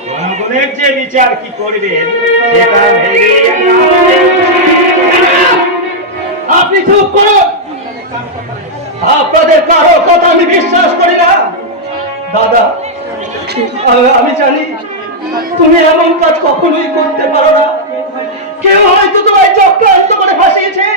জনগণের যে বিচার কি করবেন সেটা ভেবে আপনি চুপ করুন। আপনাদের কারো কথা আমি বিশ্বাস করি না। দাদা আমি জানি তুমি এমন কাজ কখনোই করতে পারো না। কেউ হয়তো তোমায় চক্রান্ত করে ফাঁসিয়েছে।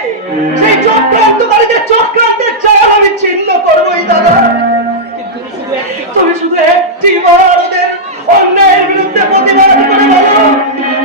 সেই চক্রান্তকারীদের চক্রান্তের চাল আমি ছিন্ন করবোই দাদা। কিন্তু তুমি শুধু একটি বার ওদের অন্যায়ের বিরুদ্ধে প্রতিবাদ করে বলো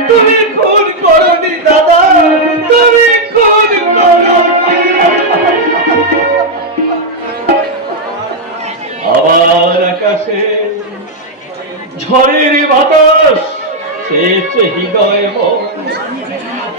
তুমি খুন করোনি দাদা, তুমি খুন করোনি। আবার আকাশে ঝড়ের বাতাস চেয়েছে হৃদয় মন।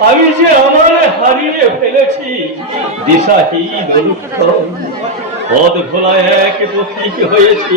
আমি যে আমার হারিয়ে ফেলেছি দিশাহীন রূপক্ষণ। পথ ভোলায় এক প্রতীক হয়েছি,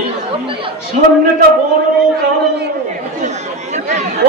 সামনেটা বড় কালো।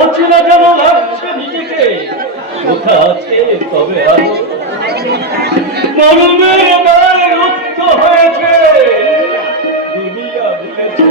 অচেনা যেন লাগছে নিজেকে, কোথা আছে তবে আলো। মরমের গায়ে রুদ্ধ হয়েছে, দুনিয়া ভুলেছে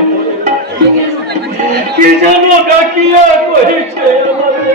কি যেন ডাকিয়া কহেছে আমাদের।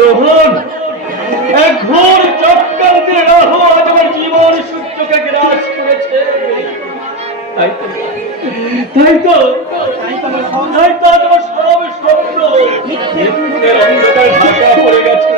রোহন এক ঘোর চক্রান্তে রাহু আজ আমার জীবন সূর্যকে গ্রাস করেছে। তাই তো তোমার সব স্বপ্ন অন্ধকার ঢাকা পড়ে গেছে।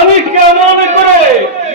আমি কেমন করে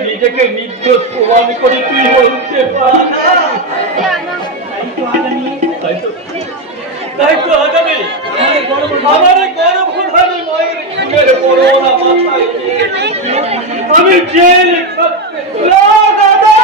নিজেকে নির্দোষ প্রমাণ করে তুই বলতে পারি না? তাই তো আগামী আমার গর্ভধারী মায়ের খুনের করোনা মাথায় আমি জেল দাদা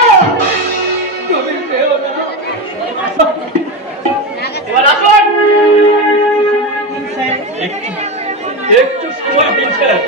তুমি পেও না। একটু সময় দিন স্যার।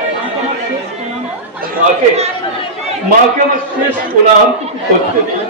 মাকে আমার শেষ প্রণাম করতে দিন।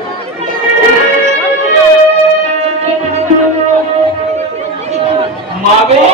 মাগো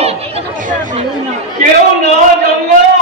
কেউ না জানলেও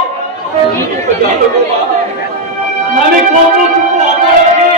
আমি কতটুকু অপরাধী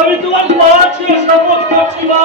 আমি তোমার পা ছুঁয়ে শপথ করছি মা।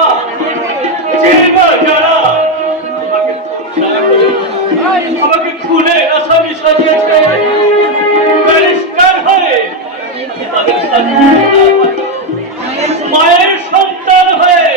যারা আমাকে খুলে আসামি সাজিয়েছে ব্যারিস্টার হয়ে তাদের মায়ের সন্তান হয়ে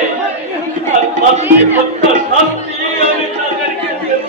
আর মাতৃহত্যার শাস্তি আমি তাদেরকে দেব।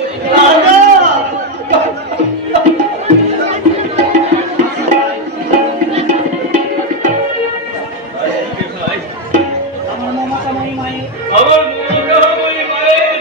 আমার মমতাময়ী মায়ের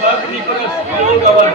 চাকরি করে সুযোগ আমার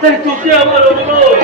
তাই তোকে আমার অনুরোধ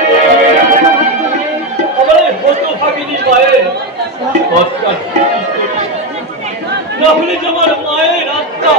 আমার হতভাগিনী মায়ের না হলে যে আমার মায়ের আত্মা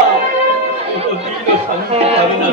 কোনদিনও শান্তি পাবে না।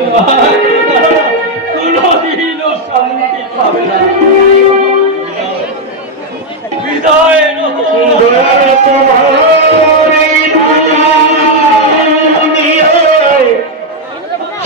শান্তি পাবে না। বিদায় রহমান।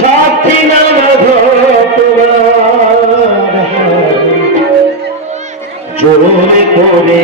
সাথী নাম জোর করে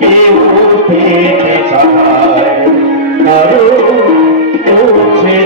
কেউ পেতে চায় কারো পৌঁছে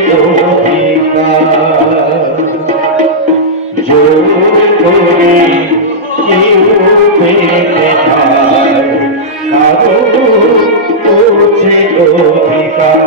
অধিকার জোর করে কেউ পেতে চায় কারো পৌঁছে অধিকার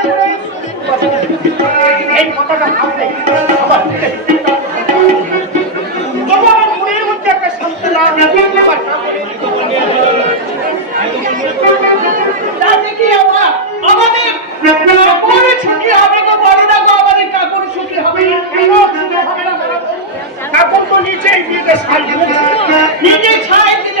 নিজে ছাই দিল,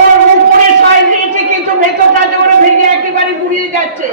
ওর উপরে ছাই দিয়েছে কিন্তু ভেতরটা জোরে ভেঙে একেবারে গুড়িয়ে যাচ্ছে।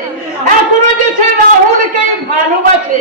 এখনো যে সে রাহুলকে ভালোবাসে।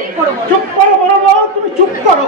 চুপ করো বড় বউ, তুমি চুপ করো।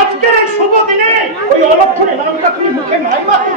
আজকের এই শুভ দিনে ওই অলক্ষণে নামটা তুমি মুখে নাই মারো,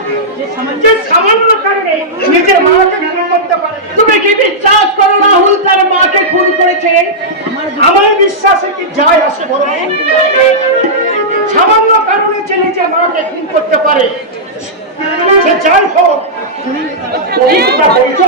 যে সামান্য কারণে নিজের মাকে খুন করতে পারে। তুমি কি বিশ্বাস করো রাহুল তার মাকে খুন করেছে? আমার বিশ্বাসে কি যায় আসে বড় বউ? সামান্য কারণে যে নিজের মাকে খুন করতে পারে, সে যাই হোক, পবিত্রতা বলছো।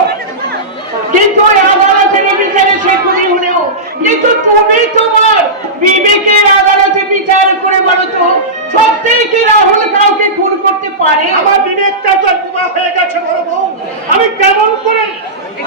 কিন্তু ওই আদালতের বিচারে সে খুনি হলেও কিন্তু তুমি তোমার বিবেকের আদালতে বিচার করে বলো তো, সত্যি কি রাহুল কাউকে খুন করতে পারে? আমার বিবেকটা তো ডুবা হয়ে গেছে বড় বউ। আমি কেমন করে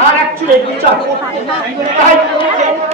আর অ্যাকচুয়ালি বিচার করব?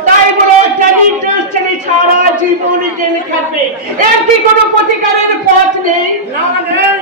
তাই বলে একটা নির্দোষ ছেলে সারা জীবন জেলে থাকবে, এর কি কোনো প্রতিকারের পথ নেই? না নেই,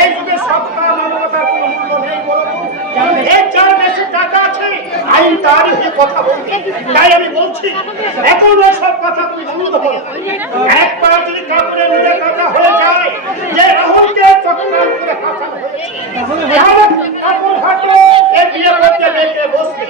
এই যুগে সবটা মানবতার কোনো মূল্য নেই বড় বউ। এর যার বেশি টাকা আছে আইন তারই হয়ে কথা বলবে। তাই আমি বলছি, এখন সব কথা তুমি বন্ধ করো। একবার যদি কাপড়ে নিজের কথা হয়ে যায় যে রাহুলকে চক্রান্ত করে ফাঁসানো হয়েছে, তাহলে কাপড় হাঁটো এ বিয়ে করতে বেঁকে বসবে।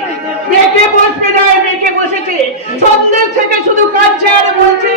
বেঁকে বসবে না, বেঁকে বসেছে। সন্ধ্যে থেকে শুধু কাঁদছে আর বলছে,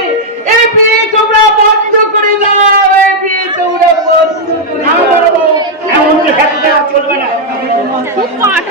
এই বিয়ে তোমরা বন্ধ করে দাও, এই বিয়ে তোমরা বন্ধ করে না দাও। বড় বউ, এমন যে হাতে দেওয়া চলবে না।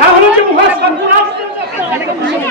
তাহলে যে মহা সর্বনাশ হয়ে যাবে।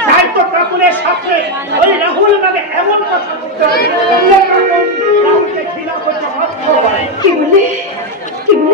তাই তো কাকুরের সাথে ওই রাহুল নামে এমন কথা বলতে হবে যে কাকুর রাহুলকে ঘৃণা করতে বাধ্য করে। কি বললে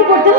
বড়দা?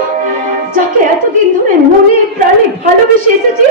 যাকে এতদিন ধরে মনে প্রাণে ভালোবেসে এসেছি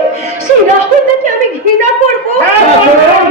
সেই রাহুলটাকে আমি ঘৃণা করবো? হ্যাঁ, বড় বউ,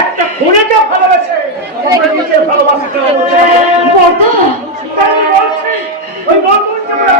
একটা খুনিকে ভালোবাসে তোমরা নিজের ভালোবাসাটা বলছো। বড়দা, তাই আমি বলছি, ওই নতুন তোমরা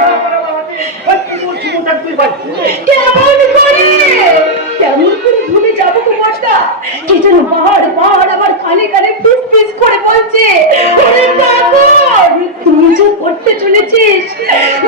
ওই কি বলছি ওটা দুইবার ঘুরে কেমন করে ভুলে যাবো গো বড়দা? কি যেন বারবার আমার কানে কানে ফিস ফিস করে বলছে, ওরে পাগল, তুই যে করতে চলেছিস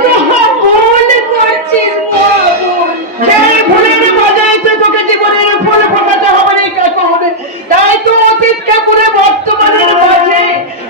মহাভুল করছিস, মহাভুল। এই ভুলের মাঝেই তো তোকে জীবনের ফুল ফোটাতে হবে রে কাকুর। তাই তো অতীতকে ভুলে বর্তমানের মাঝে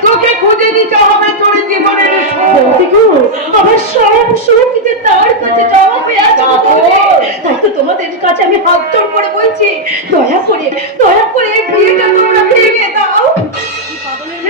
তোকে খুঁজে নিতে হবে তোর জীবনের সুখ। দেখো, আমার সব সুখ যে তার কাছে জমা হয়ে আছে গো বৌদি। তাই তো তোমাদের কাছে আমি হাত জোড় করে বলছি, দয়া করে এই বিয়েটা তোমরা ভেঙে দাও।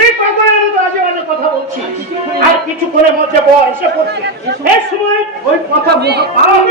এই পাগলের মতো আজে বাজে কথা বলছি। আর কিছুক্ষণের মধ্যে বর এসে পড়ছে। এই সময় ওই কথা মহাপাপ।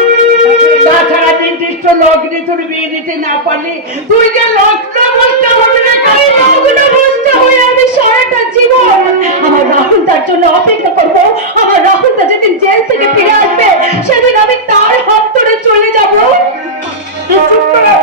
তাছাড়া নির্দিষ্ট লগ্নে তোর বিয়ে দিতে না পারলে তুই যে লগ্নভ্রষ্ট হবি রে এই লগ্নভ্রষ্ট হয়ে আমি সারাটা জীবন আমার রাহুলদার জন্য অপেক্ষা করবো। আমার রাহুলদা যেদিন জেল থেকে ফিরে আসবে সেদিন আমি তার হাত ধরে চলে যাবো। তুই চুপ করো।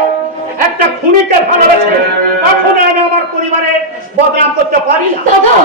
একটা খুনিকে ভালোবাসে কখনো আমি আমার পরিবারের বদনাম করতে পারি না। দাদা,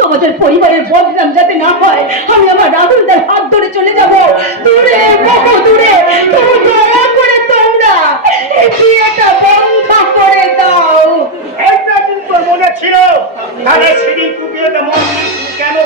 তোমাদের পরিবারের বদনাম যাতে না হয় আমি আমার রাহুলদার হাত ধরে চলে যাব দূরে, বহু দূরে। তবু দয়া করে তোমরা এই বিয়েটা বন্ধ করে দাও। এইটা ছিল, তাহলে সেদিন তুই বিয়েতে মন দিয়েছিলি কেন?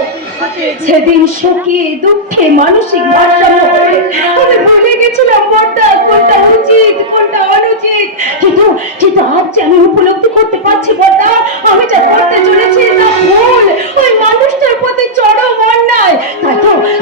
সেদিন শোকে দুঃখে মানসিক ভারসাম্য হয়ে আমি ভুলে গেছিলাম কোনটা উচিত কোনটা অনুচিত, কিন্তু কিন্তু আজ যে আমি উপলব্ধি করতে পারছি বড়দা, আমি যা করতে চলেছি তা ভুল, ওই মানুষটার প্রতি চরম অন্যায়।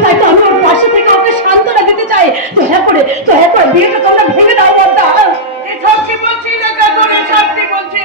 তাই তো আমি ওর পাশে থেকে ওকে সান্ত্বনা দিতে চাই। দয়া করে বিয়েটা তোমরা ভেঙে দাও বড়দা। সত্যি বলছি লেখা করে সত্যি বলছি,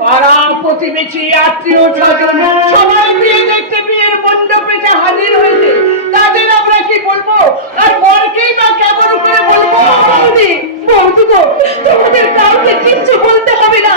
পাড়া প্রতিবেশী আত্মীয় স্বজন সবাই বিয়ে দেখতে বিয়ের মণ্ডপে যে হাজির হয়েছে, তাদের আমরা কি বলবো? আর বরকেই বা কেমন করে বলবো? বৌদি গো, তোমাদের কাউকে কিচ্ছু বলতে হবে না।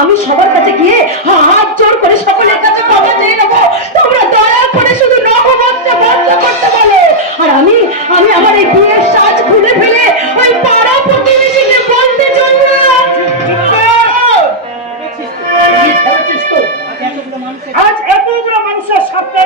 আমি সবার কাছে গিয়ে হাত জোর করে সকলের কাছে ক্ষমা চেয়ে নেবো। তোমরা দয়া করে শুধু নহবতটা বন্ধ করতে বলো, আর আমি আমার এই বিয়ের সাজ খুলে ফেলে ওই পাড়া প্রতিবেশীকে বলতে চললাম। আজ এতগুলো মানুষের সামনে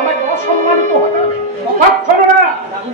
আমার অসম্মানিত হতে কখনো না।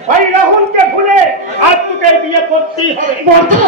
ভাই রাহুলকে ভুলে আজ তোকে বিয়ে করতেই হবে। বর্ধা,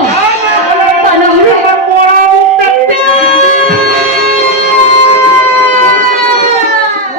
তা না হলে আমার মরা মুখ দেখতে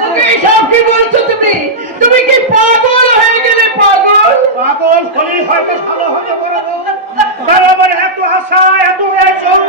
ওকে সব কি বলছো তুমি? তুমি কি পাগল হয়ে গেলে? পাগল পাগল হলেই হয়তো ভালো হতে পারবো। তার আমার এত আশা, এত আয়োজন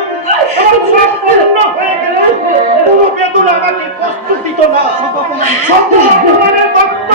সব সম্পূর্ণ হয়ে গেল। পুরো বেদুন আমাকে কষ্ট দিত না, সম্পূর্ণের ভক্ত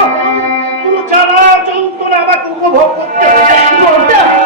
পুরো জ্বালা যন্ত্রণা আমাকে উপভোগ করতে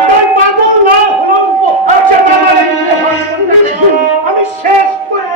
তাই পাগল না হলাম। আচ্ছা আমি শেষ করে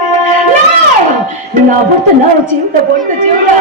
না বলতে না, চিন্তা বলতে চেও না।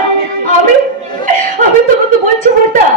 আমি তোমাকে বলছি বর্দা,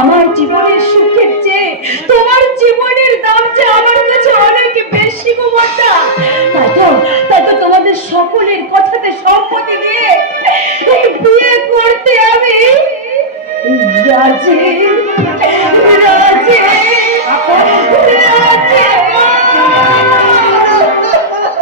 আমার জীবনের সুখের চেয়ে তোমার জীবনের দাম যে আমার কাছে অনেক বেশি গো বর্দা। তাই তো তোমাদের সকলের কথাতে সম্মতি দিয়ে এই বিয়ে করতে আমি রাজি।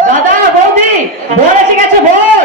দাদা বৌদি বর এসে গেছে, বর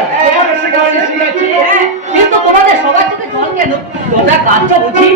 কিন্তু তোমাদের সবার চোখে জল কেন? তোমরা কাঁদছো বুঝি?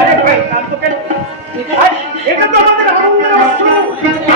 আরে ভাই কান্তকে এটা তো আমাদের আনন্দের অস্ত্র।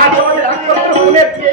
আজ আমাদের একমাত্র মনের বিয়ে।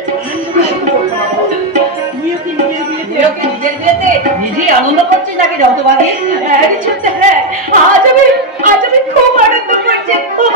তুইও কি নিজের বিয়েতে নিজেই আনন্দ করছিস নাকি যতবারই? আজ আমি খুব আনন্দ করছি, খুব।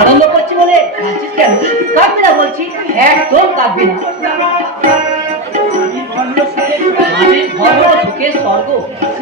আনন্দ করছি বলে কাঁদছিস কেন? কাঁদবি না বলছি, একদম কাঁদবি না। আমি ধর্ম সুখের স্বর্গ,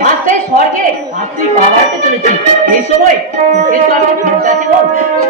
আজ তাই স্বর্গে আজ তুই পাওয়াতে চলেছি। এই সময় সুখের স্বর্গে চিন্তা ছিল,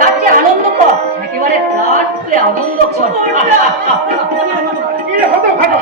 তার চেয়ে আনন্দ কর, একেবারে প্রাণ খুলে আনন্দ কর। কি হতো ভালো?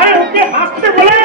আরে ওকে হাসতে বলে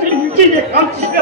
তুই নিচে যে কাঁদছিস রে।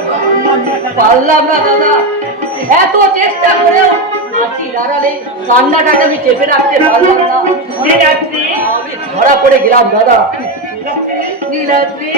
পারলাম না দাদা, এত চেষ্টা করেও হাসির আড়ালে কান্নাটাকে আমি চেপে রাখতে পারলাম না। নীলাদ্রি, আমি ধরা পড়ে গেলাম দাদা। নীলাদ্রি,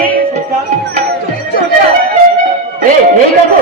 এই দেখো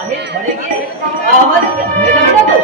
আমি ঘরে গিয়ে আমার মেলাম না তো।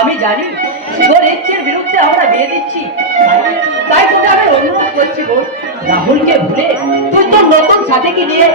আমি জানি তোর ইচ্ছের বিরুদ্ধে আমরা বিয়ে দিচ্ছি, তাই তোকে আমি অনুরোধ করছি বোন, রাহুলকে ভুলে তুই তোর নতুন সাথীকে নিয়ে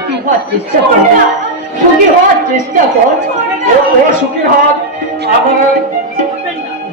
সুখী হওয়ার চেষ্টা কর, সুখী হওয়ার চেষ্টা কর। ও সুখী হন, আপনারা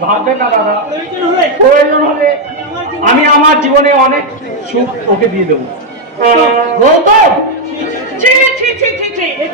ভাববেন না দাদা। প্রয়োজন হলে আমি আমার জীবনে অনেক সুখ ওকে দিয়ে দেবো। গৌতম,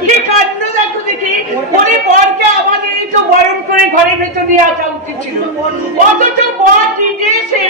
কি কাণ্ড দেখো দেখি, ওরে বরকে আমাদের এই তো বরণ করে ঘরের ভেতর নিয়ে আসা উচিত ছিল, অথচ বর নিজে এসে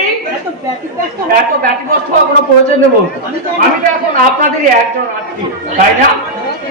এত ব্যতিগ্রস্ত হওয়ার কোনো প্রয়োজন নেই বলতো। আমি তো এখন আপনাদেরই একজন আত্মীয়, তাই না?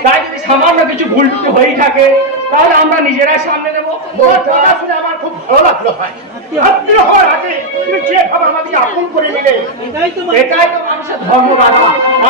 তাই যদি সামান্য কিছু ভুল হয়েই থাকে তাহলে আমরা নিজেরাই সামনে নেবো। তোমার কথা শুনে আমার খুব ভালো লাগলো ভাই। আত্মীয় হওয়ার আগে তুমি যেভাবে আমাদেরকে আপন করে নিলে, এটাই তো মানুষের ধর্ম দাদা।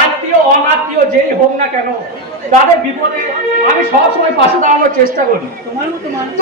আত্মীয় অনাত্মীয় যেই হোক না কেন, তাদের বিপদে আমি সবসময় পাশে দাঁড়ানোর চেষ্টা করি।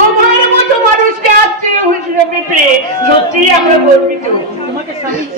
তোমার মতো মানুষকে আত্মীয় হিসেবে পেয়ে সত্যি আমরা গর্বিত।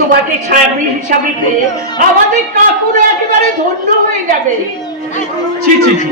তোমাকে স্বামী হিসাবে পেয়ে আমাদের কাকুরা একেবারে ধন্য হয়ে যাবে। ছি ছি ছি,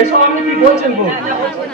এসব আপনি কি বলছেন গো?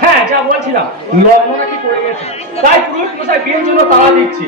হ্যাঁ, যা বলছিলাম, লগ্ন নাকি পড়ে গেছে, তাই পুরুষ মশাই বিয়ের জন্য তাড়া দিচ্ছি।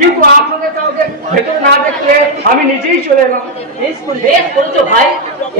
কিন্তু আপনাদের কাউকে ভেতরে না দেখতে আমি নিজেই চলে এলাম। বেশ করেছো ভাই,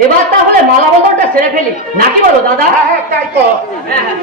এবার তাহলে মালা বদলটা সেরে ফেলি নাকি বলো দাদা? হ্যাঁ তাই তো। হ্যাঁ হ্যাঁ।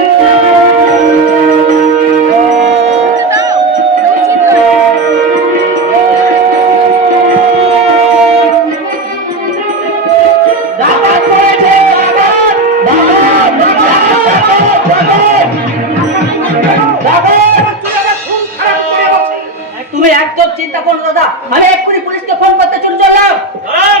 একদম চিন্তা করো দাদা, আমি এক্ষুনি পুলিশকে ফোন করতে চলে চললাম। দাঁড়ান!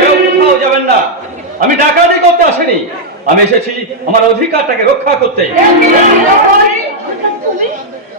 কেউ কোথাও যাবেন না। আমি ডাকাতি করতে আসিনি, আমি এসেছি আমার অধিকারটাকে রক্ষা করতে।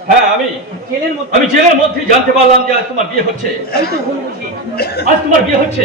হ্যাঁ, আমি জেলের মধ্যে জানতে পারলাম যে আজ তোমার বিয়ে হচ্ছে। আজ তোমার বিয়ে হচ্ছে,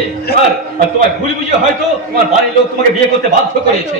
আর তোমার ভুল বুঝে হয়তো তোমার বাড়ির লোক তোমাকে বিয়ে করতে বাধ্য করেছে।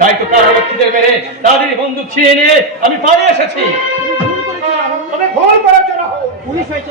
তাই তো কারারক্ষীদের মেরে তাদের বন্দুক ছিনিয়ে নিয়ে আমি পালিয়ে এসেছি।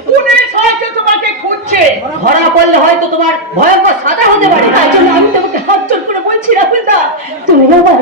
পুলিশ হয়তো তোমাকে খুঁজছে, ধরা পড়লে হয়তো তোমার ভয়ঙ্কর সাজা হতে পারে। তাই জন্য আমি তোমাকে হাত জোর করে বলছি রাহুল দা, তুমি আবার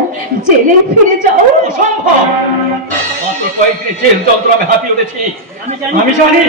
জেলে ফিরে যাও। অসম্ভব! মাত্র কয়েকদিনের জেল যন্ত্র আমি হাতিয়ে উঠেছি। আমি জানি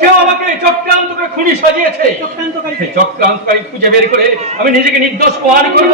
কেউ আমাকে চক্রান্ত করে খুনি সাজিয়েছে। সেই চক্রান্তকারী খুঁজে বের করে আমি নিজেকে নির্দোষ প্রমাণ করব,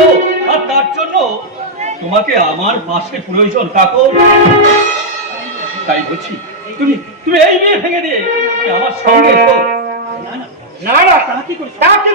আর তার জন্য তোমাকে আমার পাশে প্রয়োজন কাকর। তাই বলছি, তুমি এই বিয়ে ভেঙে দিয়ে তুমি আমার সঙ্গে এসো। না না, তা কি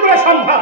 করে সম্ভব?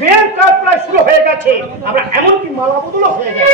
বিয়ের কাজ প্রায় শুরু হয়ে গেছে, আমরা এমনকি মালা বদলও হয়ে গেছে।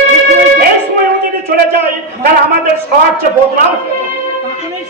এই সময় যদি চলে যাই তাহলে আমাদের সবার চেয়ে বদনাম হয়ে যাবে।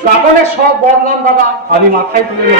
কাকনের সব বদনাম দাদা আমি মাথায় তুলে নেব।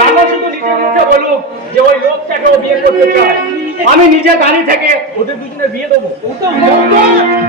কাকন শুধু নিজের মুখে বলুক যে ওই লোকটাকে ও বিয়ে করতে চায়, আমি নিজে দাঁড়িয়ে থেকে ওদের দুজনে বিয়ে দেবো।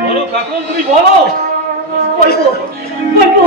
বলো কাকন, তুমি বলো। বলবো বলবো,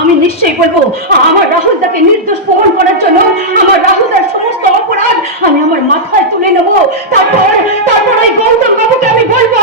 আমি নিশ্চয়ই বলবো। আমার রাহুলদাকে নির্দোষ প্রমাণ করার জন্য আমার রাহুলদার সমস্ত অপরাধ আমি আমার মাথায় তুলে নেব। তারপর ওই গৌতম বাবুকে আমি বলবো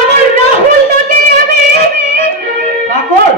আমার রাহুলদাকে আমি কাকন,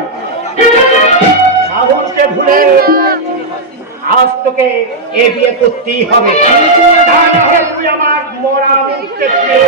রাহুলকে ভুলে আজ তোকে এ বিয়ে করতেই হবে। তা না হলে তুই আমার মরা মুখ দেখবি।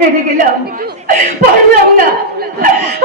হেরে গেলাম, পারলাম না,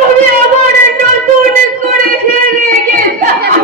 আমি আবার নতুন করে হেরে গেলাম।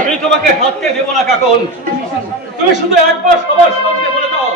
আমি তোমাকে হাতকে দেবো না কাকন, তুমি শুধু একবার সবার সামনে বলে দাও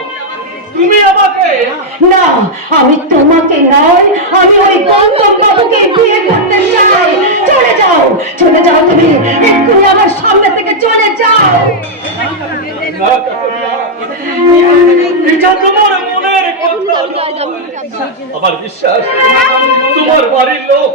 তুমি আমাকে। না, আমি তোমাকে নয়, আমি ওই গৌতম বাবুকে বিয়ে করতে চাই। চলে যাও তুমি, এক্ষুনি আমার সামনে থেকে চলে যাও। না কাকন, না। এটা তোমার মনের কথা নয়। আমার বিশ্বাস তোমার বাড়ির লোক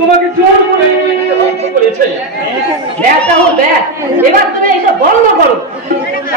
তোমাকে জোর করে বিয়ে করতে বাধ্য করেছে। এবার তুমি এইসব বন্ধ করো।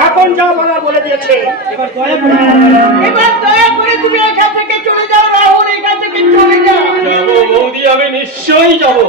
এখন যা বলা বলে দিয়েছে, এবার দয়া করে তুমি এখান থেকে চলে যাও। রাহুল, এখান থেকে চলে যাও। যাবো বৌদি, আমি নিশ্চয়ই যাবো।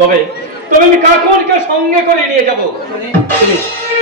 তবে আমি কাকুরকে সঙ্গে করে নিয়ে যাবো।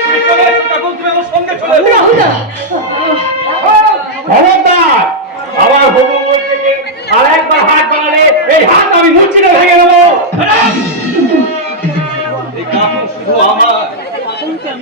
তুমি চলে এসো কাকুর, তুমি আমার সঙ্গে চলে এসো। রাহুলদা, খবরদার আমার হবু বউ থেকে আর একবার হাত বাড়ালে এই হাত আমি মুচিতে ভেঙে দেবো। এই কাকুর শুধু আমার,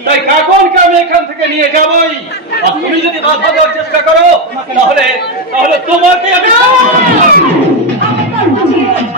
তাই কাকুরকে আমি এখান থেকে নিয়ে যাবোই। আর তুমি যদি বাধা দেওয়ার চেষ্টা করো তাহলে তোমাকে আমি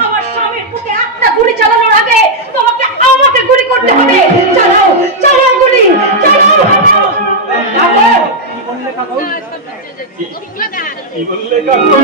আমার স্বামীর বুকে একটা গুলি চালানোর আগে তোমাকে আমাকে গুলি করতে হবে। চালাও গুলি, চালাও। কি বললে কাকু?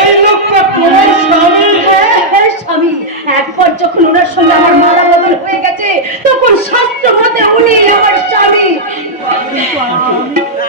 এই লোকটা তোমার স্বামী? হ্যাঁ, স্বামী। একবার যখন ওনার সঙ্গে আমার মালা বদল হয়ে গেছে তখন শাস্ত্র মতে উনি আমার স্বামী।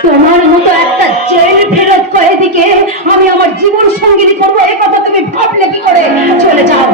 তোমার মতো একটা জেল ফেরত কয়েদিকে আমি আমার জীবন সঙ্গিনী করবো, এ কথা তুমি ভাবলে কি করে? চলে যাও।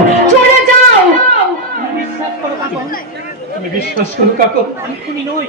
তুমি বিশ্বাস করো কাকু, আমি খুনি নই।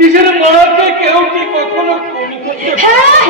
নিজের মাকে কেউ কি কখনো খুন করতে হ্যাঁ,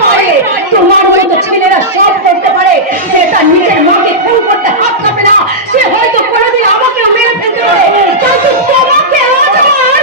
পারে। তোমার মতো ছেলেরা সব করতে পারে। যে তার নিজের মাকে খুন করতে হাত কাঁপে না, সে হয়তো কোনোদিন আমাকে মেরে ফেলতে পারে। কিন্তু তোমাকে আমার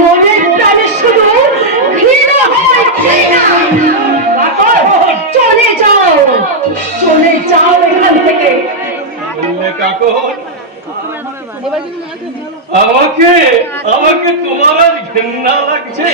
মনের প্রাণে শুধু ঘৃণা হয়, ঘৃণা। চলে যাও এখান থেকে। কাকু, আমাকে তোমার আজ ঘৃণা লাগছে?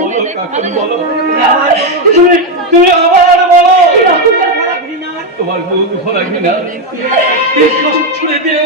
বলো কাকু, বলো। তুমি আবার বলো তোমার বুক ভরা ঘৃণা ছুড়ে দিয়ে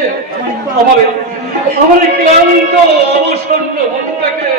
আমার ক্লান্ত অবসন্ন মনটাকে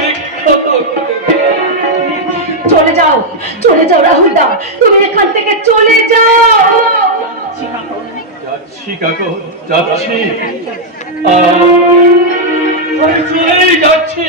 বিক্ষত করে চলে যাও। চলে যাও রাহুল দা, তুমি এখান থেকে চলে যাও। যাচ্ছি কাকু, যাচ্ছি। আমি চলেই যাচ্ছি।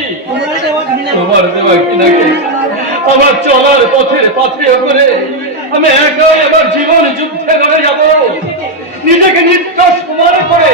তোমার দেওয়া কিনাকে আমার চলার পথের পথে করে আমি একাই আমার জীবন যুদ্ধে লড়ে যাব। নিজেকে নির্দোষ মনে করে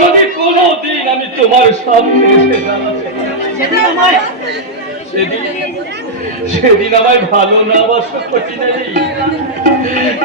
যদি কোনোদিন আমি তোমার সামনে এসে দাঁড়াতে পারি, সেদিন আমায় ভালো না বাসা ক্ষতি নেই,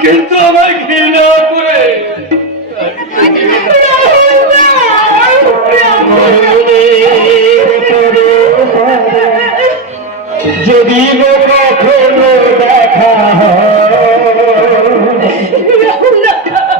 কিন্তু আমায় ঘৃণা করে যদি কখনো দেখা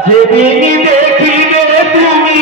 যেদিন দেখিবে তুমি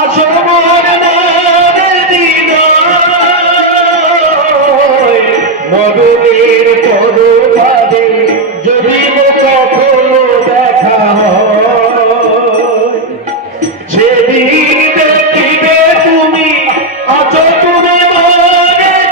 আসমার দিন মরণের পরবাদে যদি কখনো দেখা সেদিন দেখিবে তুমি আছো তুমি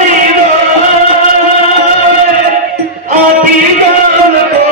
দিন আদিগান তো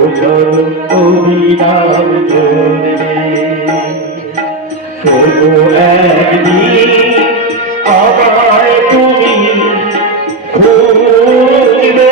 বুঝে অবিরাম চলবে তবু একদিন আবার তুমি খুঁজবে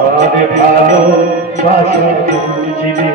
আমার ভালো বাসা বুঝবে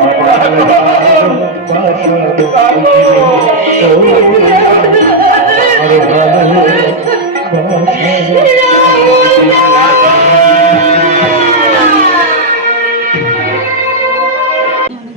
আমার ভালো বাসা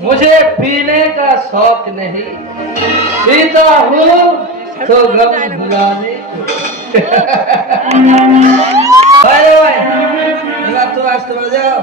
मुझे पीने का शौक नहीं, पीता हूँ तो गम भुलाने। भाई এবার তো আসতে বাজাও।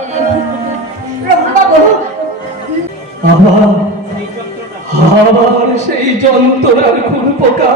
আমার সেই যন্ত্রণার কোন পোকা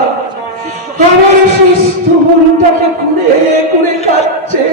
আমার সুস্থ মনটাকে কুড়ে কুড়ে খাচ্ছে।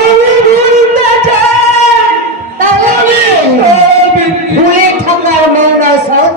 আমি বলতে চাই, ভুলে থাকার মৌনা সব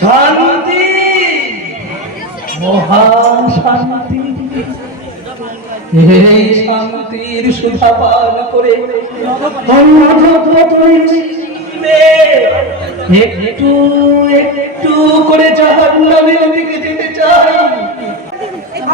শান্তি, মহান শান্তি, এই শান্তির সুধা পান করে একটু একটু করে জাহান্নামের দিকে যেতে চাই।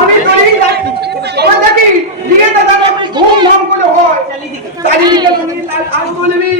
আমি চলেই যাচ্ছি। তবে দেখি বিয়েটা যেন ধুমধাম করে হয়। চারিদিকে শুনি তার আর বলবি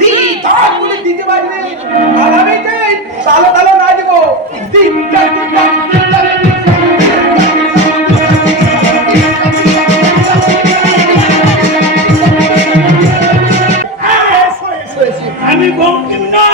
দি তার বলে দিতে পারবে। আর আমি চাই তালো তালো না দিব। দিকটা দিকটা আমি বঙ্কিম না,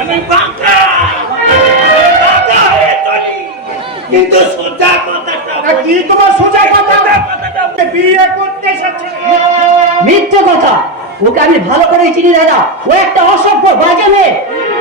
আমি বাঁকা কিন্তু সোজা কথাটা কি তোমার সোজা কথাটা বিয়ে করতে এসেছে। মিথ্যে কথা, ওকে আমি ভালো করে চিনি দাদা। ও একটা অসভ্য বাজে মেয়ে।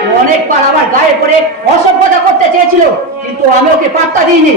ও অনেকবার আমার গায়ে পড়ে অসভ্যতা করতে চেয়েছিল, কিন্তু আমি ওকে পাত্তা দিইনি।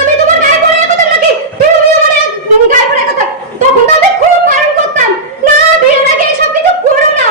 আমি তোমার গায়ে পড়ে কথা নাকি? তুমি আমার গায়ে পড়ে কথা, তখন তো আমি খুব বারণ করতাম না, বিয়ের আগে এসব কিছু করো না।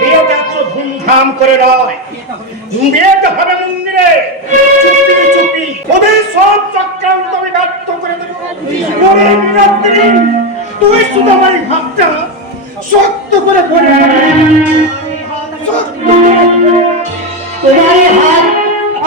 বিয়েটা তো ধুমধাম করে নয়, বিয়েটা হবে মন্দিরে চুপি চুপি। ওদের সব চক্রান্ত আমি ব্যর্থ করে দেবো। ওরে বিরাত্রি, তুই শুধু আমার ভাবটা শক্ত করে ধরে শক্ত করে। তোমার এই হাত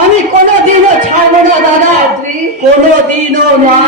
আমি কোনোদিনও ছাড়বো না দাদা, কোনোদিনও না।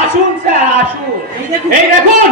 আসুন স্যার আসুন, এই দেখুন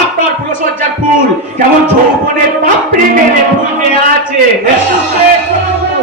আপনার ফুলসজ্জার ফুল কেমন যৌবনের পাপড়ি মেরে ফুলে আছে।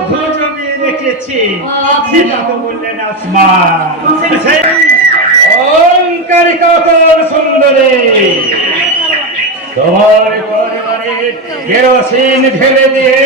ধুলো জমিয়ে রেখেছি, সেটা তো বললেন আসমা। অহংকারিক সুন্দরী, তোমার পরিবারে কেরোসিন ঢেলে দিয়ে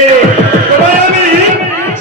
তোমায় আমি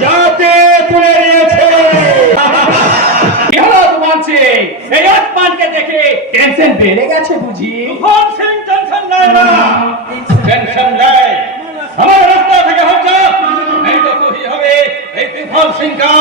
যাতে তুলে নিয়েছে। কি হলো তোমার চেয়ে? এই আত্মানকে দেখে টেনশন বেড়ে গেছে বুঝি? টেনশন নাই না, টেনশন নাই। আমার রাস্তা থেকে হচ্ছে এই তো কহি হবে এই তুফান সিং কা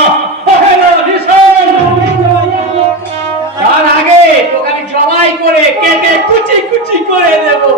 পহেলা নিশান। তার আগে তোকে আমি জবাই করে কেটে কুচি কুচি করে দেবো।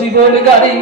জীবন গাড়ি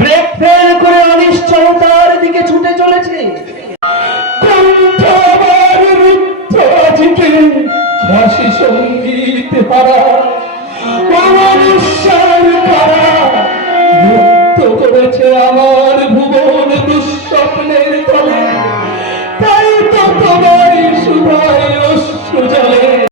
ব্রেক ফেল করে অনিশ্চয়তার দিকে ছুটে চলেছে। কণ্ঠ আমার রুদ্ধ আজকে হাসি সঙ্গীত হারা